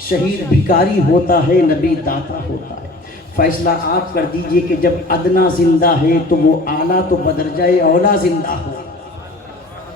شہید بھکاری ہوتا ہے، نبی داتا ہوتا ہے. فیصلہ آپ کر دیجئے کہ جب ادنا زندہ ہے تو وہ اعلیٰ تو بدرجہ اولا زندہ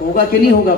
ہوگا کہ نہیں ہوگا؟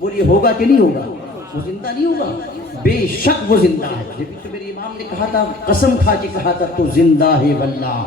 بولیے ہوگا کہ نہیں ہوگا؟ وہ زندہ نہیں ہوگا؟ بے شک وہ زندہ ہے. جب تو میرے امام نے کہا تھا، قسم کھا کے کہا تھا، تو زندہ ہے واللہ،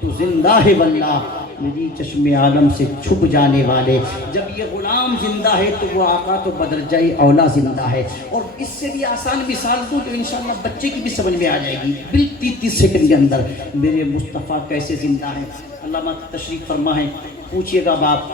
تو زندہ ہے واللہ میری چشم عالم سے چھپ جانے والے. جب یہ غلام زندہ ہے تو وہ آقا تو بدرجہ اولا زندہ ہے. اور اس سے بھی آسان مثال دوں جو انشاءاللہ بچے کی بھی سمجھ میں آ جائے گی بال 30 سیکنڈ کے اندر. میرے مصطفیٰ کیسے زندہ ہیں؟ علامہ تشریف فرما ہے. پوچھئے گا باپ،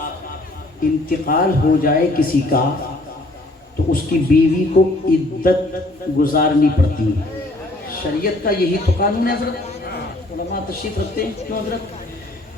انتقال ہو جائے کسی کا تو اس کی بیوی کو عدت گزارنی پڑتی ہے. شریعت کا یہی تو قانون ہے حضرت. علماء تشریف رکھتے ہیں. کیوں حضرت؟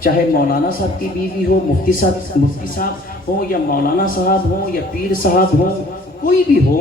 چاہے مولانا صاحب کی بیوی ہو، مفتی صاحب ہو، یا مولانا صاحب ہو، یا پیر صاحب ہو، کوئی بھی ہو،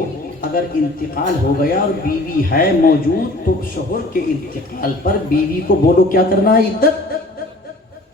اگر انتقال ہو گیا اور بیوی ہے موجود تو شوہر کے انتقال پر بیوی کو بولو کیا کرنا ہے؟ عدت.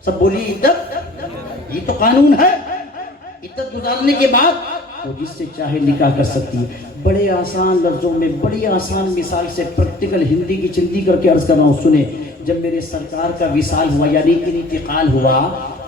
سب بولیے عدت. یہ تو قانون ہے. عدت گزارنے کے بعد وہ جس سے چاہے نکاح کر سکتی ہے. بڑے آسان لفظوں میں بڑی آسان مثال سے پریکٹیکل ہندی کی چندی کر کے عرض کر رہا ہوں. سنیں، جب میرے سرکار کا وصال ہوا یعنی انتقال ہوا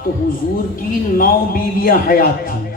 تو حضور کی 9 بیویاں حیات تھیں.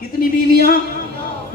کتنی بیویاں؟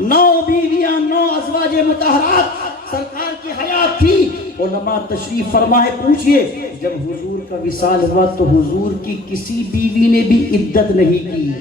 9 بیویاں، 9 ازواج مطہرات سرکار کی حیات تھی. علماء تشریف فرما ہے، پوچھئے جب حضور کا وصال ہوا تو حضور کی کسی بیوی نے بھی عدت نہیں کی.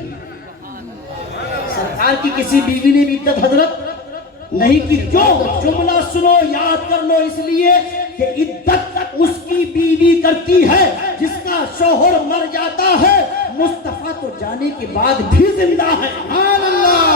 سرکار کی کسی بیوی نے بھی عدت حضرت نہیں کی. کیوں؟ جملہ سنو، یاد کر لو، اس لیے کہ عدت اس کی بیوی کرتی ہے جس کا شوہر مر جاتا ہے. مصطفیٰ تو جانے کے بعد بھی زندہ ہے. سبحان اللہ.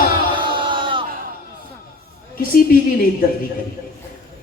کسی بیوی نے عدت نہیں کری.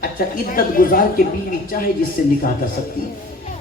اچھا، عدت گزار کے بیوی چاہے جس سے نکاح کر سکتی ہے.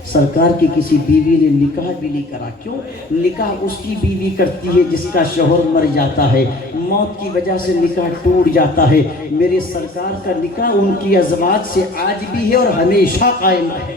سرکار کی کسی بیوی نے نکاح بھی نہیں کرا. کیوں؟ نکاح اس کی بیوی کرتی ہے جس کا شوہر مر جاتا ہے، موت کی وجہ سے نکاح ٹوٹ جاتا ہے. میرے سرکار کا نکاح ان کی ازواج سے آج بھی ہے اور ہمیشہ قائم ہے.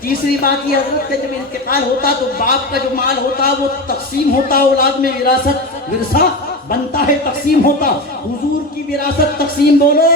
تیسری بات یہ حضرت کہ جب انتقال ہوتا تو باپ کا جو مال ہوتا وہ تقسیم ہوتا، اولاد میں وراثت ورثہ بنتا ہے، تقسیم ہوتا. حضور کی وراثت تقسیم بولو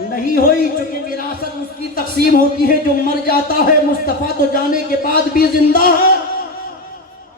نہیں ہوئی، چونکہ وراثت اس کی تقسیم ہوتی ہے جو مر جاتا ہے. مصطفیٰ تو جانے کے بعد بھی زندہ ہے.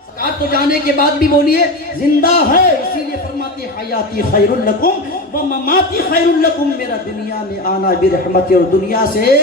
سرکار تو جانے کے بعد بھی بولیے زندہ ہے. اسی لیے فرماتے حیاتی خیر لکم و مماتی خیر لکم. میرا دنیا میں آنا بھی رحمت ہے اور دنیا سے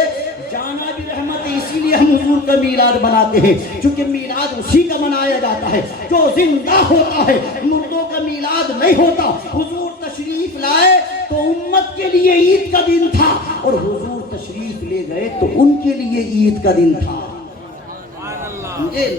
جانا بھی رحمت ہے. اسی لیے ہم حضور کا میلاد مناتے ہیں، چونکہ میلاد اسی کا منایا جاتا ہے جو زندہ ہوتا ہے. مردوں کا میلاد نہیں ہوتا. حضور تشریف لائے تو امت کے لیے عید کا دن تھا اور حضور تشریف لے گئے تو ان کے لیے عید کا دن تھا.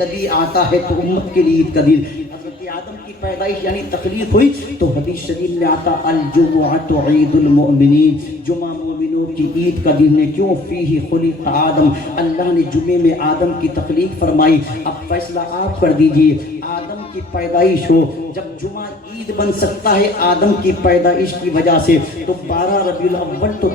نبی آتا ہے تو امت کے لیے عید کا دن. حضرت آدم کی پیدائش یعنی تخلیق ہوئی تو حدیث شریف میں آتا الجمعۃ عید المؤمنین، جمعہ مومنوں کی عید کا دن ہے. کیوں؟ فیہ خلق آدم، اللہ نے جمعے میں آدم کی تخلیق فرمائی. اب فیصلہ آپ کر دیجئے، آدم کی پیدائش ہو جب جمعہ عید بن سکتا ہے آدم کی پیدائش کی وجہ سے تو 12 ربیع الاول تو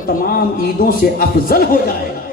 تمام عیدوں سے افضل ہو جائے گا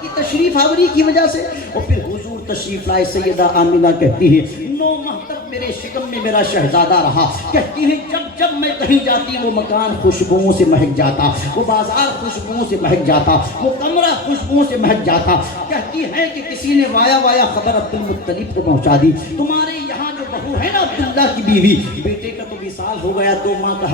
کی تشریف آوری کی وجہ سے. اور پھر حضور تشریف لائے. سیدہ آمینہ کہتی ہے 9 ماہ تک میرے شکم میں میرا شہزادہ رہا. کہتی ہے جب میں کہیں جاتی وہ مکان خوشبوؤں سے مہک جاتا، وہ بازار خوشبوؤں سے مہک جاتا، وہ کمرہ خوشبوؤں سے مہک جاتا. کہتی ہے کہ کسی نے وایا خبر عبد المطلب کو پہنچا دی، تمہارے یہاں جو بہو ہے نا عبداللہ کی بیوی، بیٹے کا تو وصال ہو گیا، 2 ماہ کا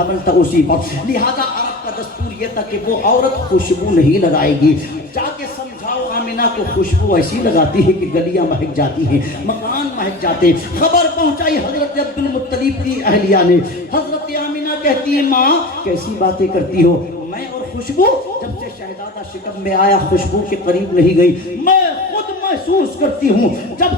حمل تھا اسی پر، لہذا عرب کا دستور یہ تھا کہ وہ عورت خوشبو نہیں لگائے گی. جا کے سمجھاؤ آمینہ کو خوشبو ایسی لگاتی ہے کہ گلیاں مہک جاتی ہیں، مکان مہک جاتے. خبر پہنچائی حضرت عبد المطلب کی اہلیہ نے. حضرت آمینہ کہتی ہے ماں کیسی باتیں کرتی ہو، میں اور خوشبو جب سے شہزادہ شکم میں آیا خوشبو کے قریب نہیں گئی. میں خود محسوس کرتی ہوں جب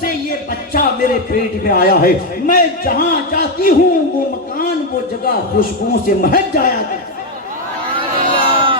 سے یہ بچہ میرے پیٹ میں آیا ہے میں جہاں جاتی ہوں وہ مکان وہ جگہ خوشبوؤں سے مہک جایا کرتا.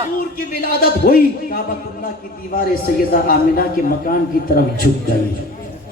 حضور کی ولادت ہوئی، کعبۃ اللہ کی دیواریں سیدہ آمینہ کے مکان کی طرف جھک گئی.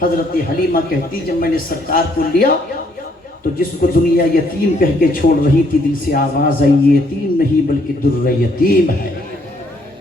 حضرت حلیمہ کہتی جب میں نے سرکار کو لیا تو جس کو دنیا یتیم کہہ کے چھوڑ رہی تھی دل سے آواز آئی یہ یتیم نہیں بلکہ در یتیم ہے.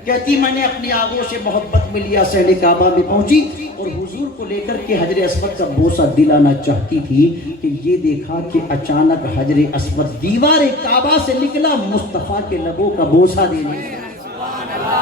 کہتی میں نے اپنی آغوش سے محبت میں لیا، صحن کعبہ میں پہنچی اور حضور کو لے کر کے حجر اسود کا بوسہ دلانا چاہتی تھی کہ یہ دیکھا کہ اچانک حجر اسود دیوار کعبہ سے نکلا مصطفیٰ کے لبوں کا بوسہ دینے.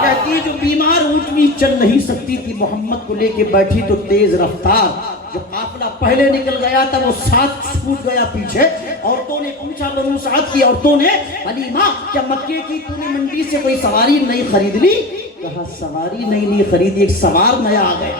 کہتی جو بیمار اونچ نیچ چل نہیں سکتی تھی محمد کو لے کے بیٹھی تو تیز رفتار جو قافلہ پہلے نکل گیا تھا وہ ساتھ چھوٹ گیا پیچھے. عورتوں نے پوچھا، بنو سعد کی عورتوں نے، حلیمہ کیا مکے کی پوری منڈی سے کوئی سواری نہیں خرید لی؟ کہا سواری نہیں خریدی، ایک سوار نیا آ گیا.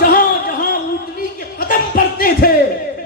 جہاں جہاں اونٹنی کے قدم پڑتے تھے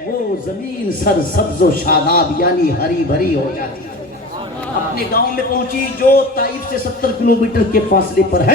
وہ زمین سر سبز و شاداب یعنی ہری بھری ہو جاتی. اپنے گاؤں میں پہنچی جو طائف سے 70 کلومیٹر کے فاصلے پر ہے.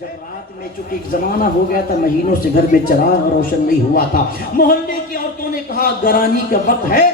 جب رات میں چونکہ ایک زمانہ ہو گیا تھا مہینوں سے گھر میں چراغ روشن نہیں ہوا تھا، محلے کی عورتوں نے کہا گرانی کا وقت ہے،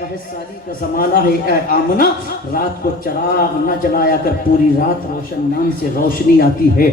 10 سالی کا زمانہ ہے، اے آمنہ رات کو چراغ نہ جلایا کر، پوری رات روشن نام سے روشنی آتی ہے.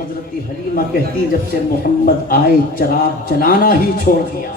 حضرت حلیمہ کہتی جب سے محمد آئے چراغ جلانا ہی چھوڑ دیا.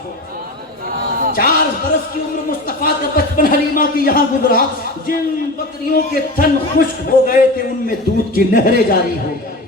4 برس کی عمر مصطفیٰ کا بچپن حلیمہ کی یہاں گزرا. جن بکریوں کے تھن خشک ہو گئے تھے ان میں دودھ کی نہریں جاری ہو گئی.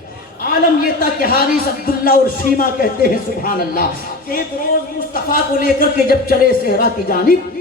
عالم یہ تھا کہ حارث عبداللہ اور شیمہ کہتے ہیں سبحان اللہ کہ ایک روز مصطفیٰ کو لے کر کے جب چلے صحرا کی جانب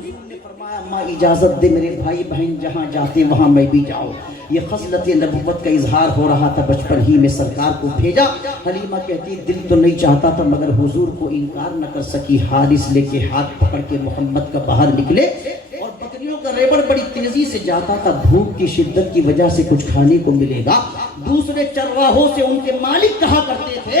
فرمایا ماں اجازت دے میرے بھائی بہن جہاں جاتے وہاں میں بھی جاؤں. یہ خصلت نبوت کا اظہار ہو رہا تھا, بچپن ہی میں سرکار کو بھیجا. حلیمہ کہتی دل تو نہیں چاہتا تھا مگر حضور کو انکار نہ کر سکی. حارث لے کے ہاتھ پکڑ کے محمد کا باہر نکلے اور بکریوں کا ریوڑ بڑی تیزی سے جاتا تھا. دھوپ کی شدت کی وجہ سے کچھ کھانے کو ملے گا. دوسرے چرواہوں سے ان کے مالک کہا کرتے تھے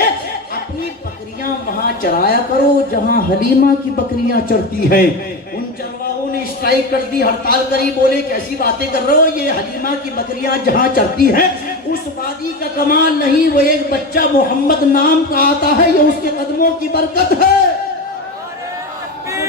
اپنی بکریاں وہاں چرایا کرو جہاں حلیمہ کی بکریاں چرتی ہیں. ان چرواہوں نے اسٹرائک کر دی, ہڑتال کری, بولے کیسی باتیں کر رہے ہو, یہ حلیمہ کی بکریاں جہاں چرتی ہیں اس وادی کا کمال نہیں, وہ ایک بچہ محمد نام کا آتا ہے, یہ اس کے قدموں کی برکت ہے.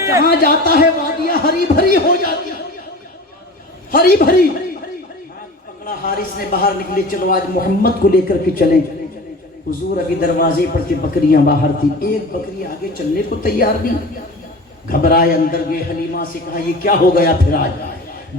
جہاں جاتا ہے وادیاں ہری بھری ہو جاتی ہیں, ہری بھری. پکڑا حارث نے, باہر نکلے, چلو آج محمد کو لے کر کے چلیں. حضور ابھی دروازے پر تھے, بکریاں باہر تھی, ایک بکری آگے چلنے کو تیار نہیں. گھبرائے اندر گئے, حلیمہ سے کہا یہ کیا ہو گیا پھر آج؟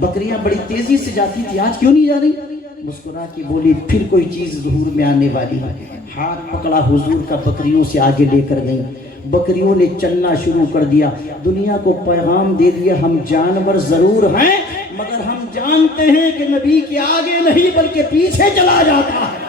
بکریاں بڑی تیزی سے جاتی تھی, آج کیوں نہیں جا رہی؟ مسکرا کے بولی پھر کوئی چیز ظہور میں آنے والی ہے. ہاتھ پکڑا حضور کا, بکریوں سے آگے لے کر گئی. بکریوں نے چلنا شروع کر دیا, دنیا کو پیغام دے دیا ہم جانور ضرور ہیں مگر ہم جانتے ہیں کہ نبی کے آگے نہیں بلکہ پیچھے چلا جاتا ہے.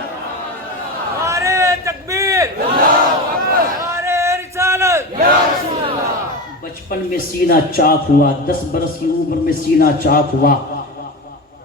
بچپن میں سینہ چاک ہوا, 10 برس کی عمر میں سینہ چاک ہوا,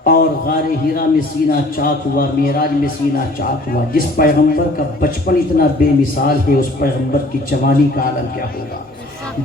اور غار ہیرا میں سینہ چاک ہوا, معراج میں سینہ چاک ہوا. جس پیغمبر کا بچپن اتنا بے مثال ہے اس پیغمبر کی جوانی کا عالم کیا ہوگا.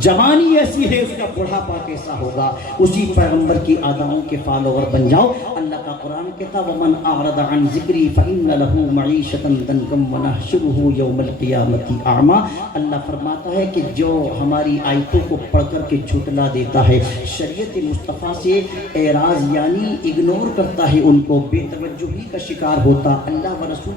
جوانی ایسی ہے اس کا بڑھاپا کیسا ہوگا. اسی پیغمبر کی اداؤں کے فالوور بن جاؤ. اللہ کا قرآن کہتا ومن اعرض عن ذکری فإن له معیشة ضنکا ونحشره یوم القیامة اعمی. اللہ فرماتا ہے کہ جو ہماری آیتوں کو پڑھ کر کے جھٹلا دیتا ہے, شریعت مصطفیٰ سے اعراض یعنی اگنور کرتا ہے, ان کو بے توجہی کا شکار ہوتا. اللہ و رسول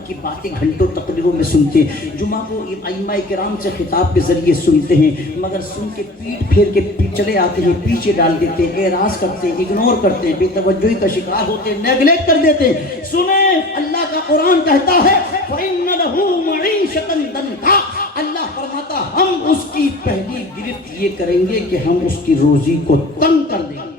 کی باتیں گھنٹوں تقریروں میں سنتے, جمعہ کو ائمہ کرام سے خطاب کے ذریعے سنتے ہیں مگر سن کے پیٹ پھیر کے چلے آتے ہیں, پیچھے ڈال دیتے, اعراض کرتے, اگنور کرتے, بے توجہی کا شکار ہوتے, نیگلیکٹ کر دیتے. سنیں اللہ کا قرآن کہتا ہے فَإِنَّ لَهُ مَعِيشَةً ضَنْكًا. اللہ فرماتا ہم اس کی پہلی گرفت یہ کریں گے کہ ہم اس کی روزی کو تنگ کر دیں گے.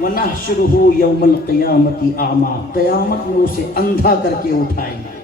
وَنَحْشُرُهُ يَوْمَ الْقِيَامَةِ أَعْمَى. قیامت میں اسے اندھا کر کے اٹھائیں گے.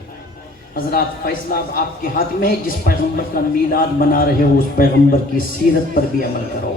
حضرات فیصلہ اب آپ کے ہاتھ میں ہے, جس پیغمبر کا میلاد منا رہے ہو اس پیغمبر کی سیرت پر بھی عمل کرو.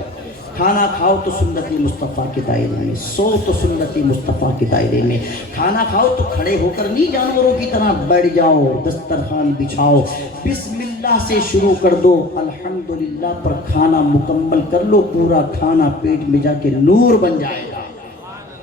کھانا کھاؤ تو سنت مصطفیٰ کے دائرے میں, سو تو سنت مصطفیٰ کے دائرے میں. کھانا کھاؤ تو کھڑے ہو کر نہیں جانوروں کی طرح بیٹھ جاؤ, دسترخوان بچھاؤ, بسم اللہ سے شروع کر دو, الحمدللہ پر کھانا مکمل کر لو. پورا کھانا پیٹ میں جا کے نور بن جائے گا.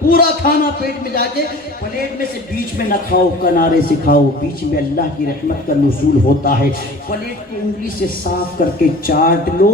پورا کھانا پیٹ میں جا کے پلیٹ میں سے بیچ میں نہ کھاؤ, کنارے سے کھاؤ, بیچ میں اللہ کی رحمت کا نزول ہوتا ہے. پلیٹ کو انگلی سے صاف کر کے چاٹ لو.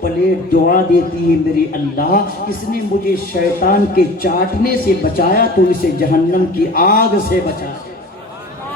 پلیٹ دعا دیتی ہے میرے اللہ اس نے مجھے شیطان کے چاٹنے سے بچایا تو اسے جہنم کی آگ سے بچا.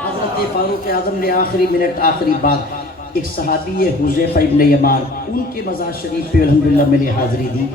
حضرت فاروق اعظم نے آخری منٹ آخری بات, ایک صحابی ہے حذیفہ ابن یمان, ان کے مزار شریف پہ الحمدللہ میں نے حاضری دی.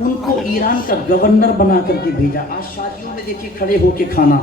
ان کو ایران کا گورنر بنا کر کے بھیجا. آج شادیوں میں دیکھیں کھڑے ہو کے کھانا,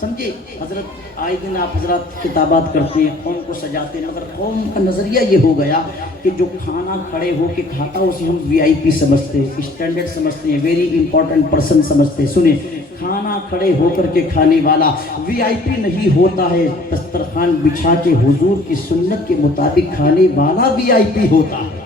سمجھے حضرت آئے دن آپ حضرات خطابات کرتے ہیں, قوم کو سجاتے ہیں, مگر قوم کا نظریہ یہ ہو گیا کہ جو کھانا کھڑے ہو کے کھاتا اسے ہم VIP سمجھتے ہیں, اسٹینڈرڈ سمجھتے ہیں, ویری امپورٹنٹ پرسن سمجھتے ہیں. سنیں, کھانا کھڑے ہو کر کے کھانے والا VIP نہیں ہوتا ہے, دسترخوان بچھا کے حضور کی سنت کے مطابق کھانے والا VIP ہوتا ہے.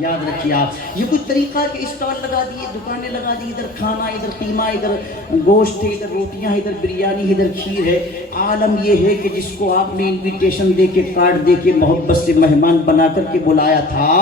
یاد رکھیے آپ, یہ کوئی طریقہ کہ اسٹال لگا دیے, دکانیں لگا دی, ادھر کھانا, ادھر قیمہ, ادھر گوشت ہے, ادھر روٹیاں, ادھر بریانی, ادھر کھیر ہے. عالم یہ ہے کہ جس کو آپ نے انویٹیشن دے کے, کارڈ دے کے, محبت سے مہمان بنا کر کے بلایا تھا,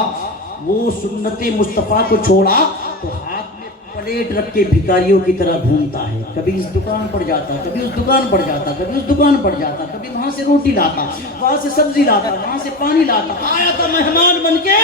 وہ سنت مصطفیٰ کو چھوڑا تو ہاتھ میں پلیٹ رکھ کے بھکاریوں کی طرح گھومتا ہے. کبھی اس دکان پر جاتا, کبھی اس دکان پر جاتا, کبھی اس دکان پر جاتا, کبھی وہاں سے روٹی لاتا, وہاں سے سبزی لاتا, وہاں سے پانی لاتا. آیا تھا مہمان بن کے,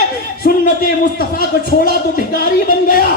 سنت مصطفیٰ کو چھوڑا تو بھکاری بن گیا.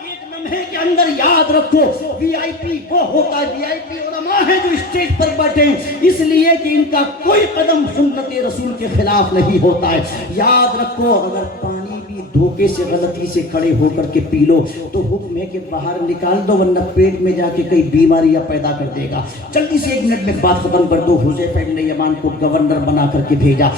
ایک لمحے کے اندر یاد رکھو VIP وہ ہوتا ہے, VIP علماء ہیں جو اسٹیج پر بیٹھے ہیں اس لیے کہ ان کا کوئی قدم سنت رسول کے خلاف نہیں ہوتا ہے. یاد رکھو اگر پانی بھی کبھی دھوکے سے غلطی سے کھڑے ہو کر کے پی لو تو حکم ہے کہ باہر نکال دو ورنہ پیٹ میں جا کے کئی بیماریاں پیدا کر دے گا. جلدی سے 1 منٹ میں بات ختم کر دو. حذیفہ ابن یمان کو گورنر بنا کر کے بھیجا.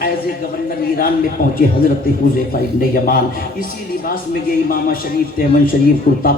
ایز اے گورنر ایران میں پہنچے حضرت حذیفہ ابن یمان. اسی لباس میں گئے امامہ شریف تیمن شریف کرتا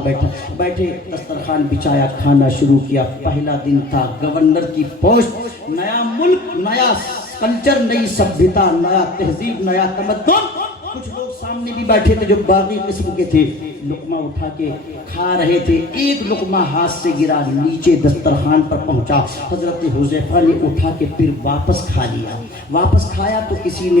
بیٹھے دسترخوان بچایا, کھانا شروع کیا. پہلا دن تھا, گورنر کی پوسٹ, نیا ملک, نیا کلچر, نئی سبھیتا, نیا تہذیب, نیا تمدن. کچھ لوگ سامنے بھی بیٹھے تھے جو باقی قسم کے تھے, لقمہ اٹھا کے کھا رہے تھے. ایک لقمہ ہاتھ سے گرا, نیچے دسترخوان پر پہنچا. حضرت حذیفہ نے اٹھا کے پھر واپس کھا لیا. واپس کھایا تو کسی نے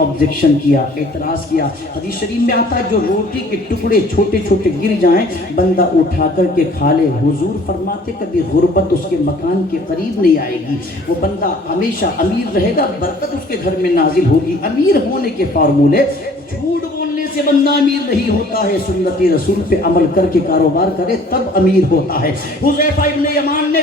آبجیکشن کیا, اعتراض کیا. حدیث شریف میں آتا ہے جو روٹی کے ٹکڑے چھوٹے چھوٹے گر جائیں بندہ اٹھا کر کے کھا لے. حضور فرماتے کبھی غربت اس کے مکان کے قریب نہیں آئے گی, وہ بندہ ہمیشہ امیر رہے گا, برکت اس کے گھر میں نازل ہوگی. امیر ہونے کے فارمولے, جھوٹ بولنے سے بندہ امیر نہیں ہوتا ہے, سنت رسول پہ عمل کر کے کاروبار کرے تب امیر ہوتا ہے. حذیفہ ابن یمان نے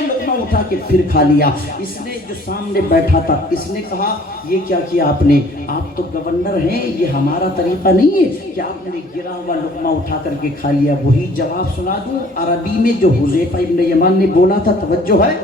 لقمہ اٹھا کے پھر کھا لیا. اس نے جو سامنے بیٹھا تھا, اس نے کہا یہ کیا کیا آپ نے, آپ تو گورنر ہیں, یہ ہمارا طریقہ نہیں ہے کہ آپ نے گرا ہوا لقمہ اٹھا کر کے کھا لیا. وہی جواب سنا دوں عربی میں جو حذیفہ ابن یمان نے بولا تھا, توجہ ہے,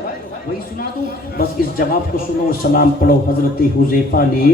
وہی سنا دوں, بس اس جواب کو سنو اور سلام پڑھو. حضرت حذیفہ نے,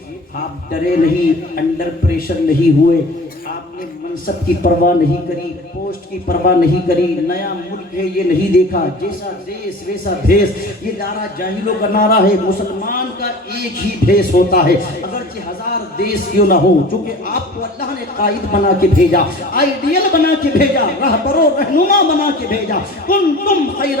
آپ ڈرے نہیں, انڈر پریشر نہیں ہوئے, آپ نے منصب کی پرواہ نہیں کری, پوسٹ کی پرواہ نہیں کری, نیا ملک ہے یہ نہیں دیکھا, جیسا دیس ویسا بھیس. یہ نعرہ جاہلوں کا نعرہ ہے, مسلمان کا ایک ہی بھیس ہوتا ہے, اگرچہ 1000 دیس کیوں نہ ہو, چونکہ آپ کو اللہ نے قائد بنا کے بھیجا, آئیڈیل بنا کے بھیجا, رہبر و رہنما بنا کے بھیجا. کنتم خیر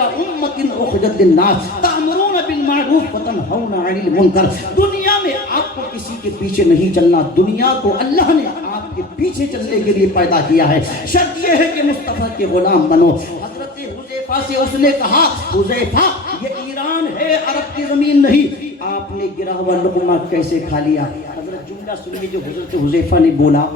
امۃ اخرجت للناس تأمرون بالمعروف وتنہون عن المنکر. دنیا میں آپ کو کسی کے پیچھے نہیں چلنا, دنیا کو اللہ نے آپ کے پیچھے چلنے کے لیے پیدا کیا ہے. شرط یہ ہے کہ مصطفیٰ کے غلام بنو. حضرت حذیفہ سے اس نے کہا, حذیفہ یہ ایران ہے, عرب کی زمین نہیں, آپ نے گرا ہوا لقمہ کیسے کھا لیا. حضرت جملہ سنیے جو حضرت حذیفہ نے بولا.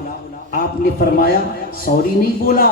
آپ نے فرمایا, سوری نہیں بولا,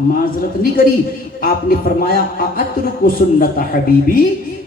معذرت نہیں کری, آپ نے فرمایا اترک سنت حبیبی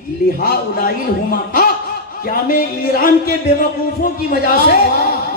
لہؤلاء الحمقاء. کیا میں ایران کے بے وقوفوں کی وجہ سے,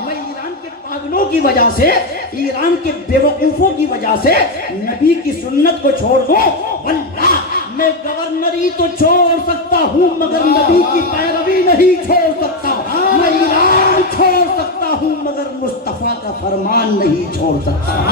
میں ایران کے پاگلوں کی وجہ سے, ایران کے بے وقوفوں کی وجہ سے نبی کی سنت کو چھوڑ دوں؟ واللہ میں گورنری تو چھوڑ سکتا ہوں مگر نبی کی پیروی نہیں چھوڑ سکتا. میں ایران چھوڑ سکتا ہوں مگر مصطفیٰ کا فرمان نہیں چھوڑ سکتا.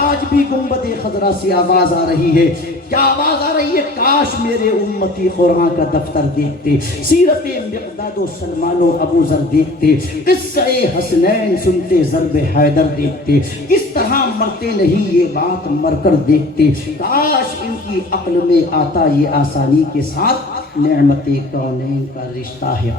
آج بھی گنبد خضرا سے آواز آ رہی ہے. کیا آواز آ رہی ہے؟ کاش میرے امتی قرآن کا دفتر دیکھتے, سیرت مقداد و سلمان و ابو ذر دیکھتے, قصہ حسنین سنتے, ضرب حیدر دیکھتے, کس طرح مرتے نہیں یہ بات مر کر دیکھتے. کاش ان کی عقل میں آتا یہ آسانی کے ساتھ, نعمت کونین کا رشتہ ہے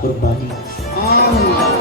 قربانی.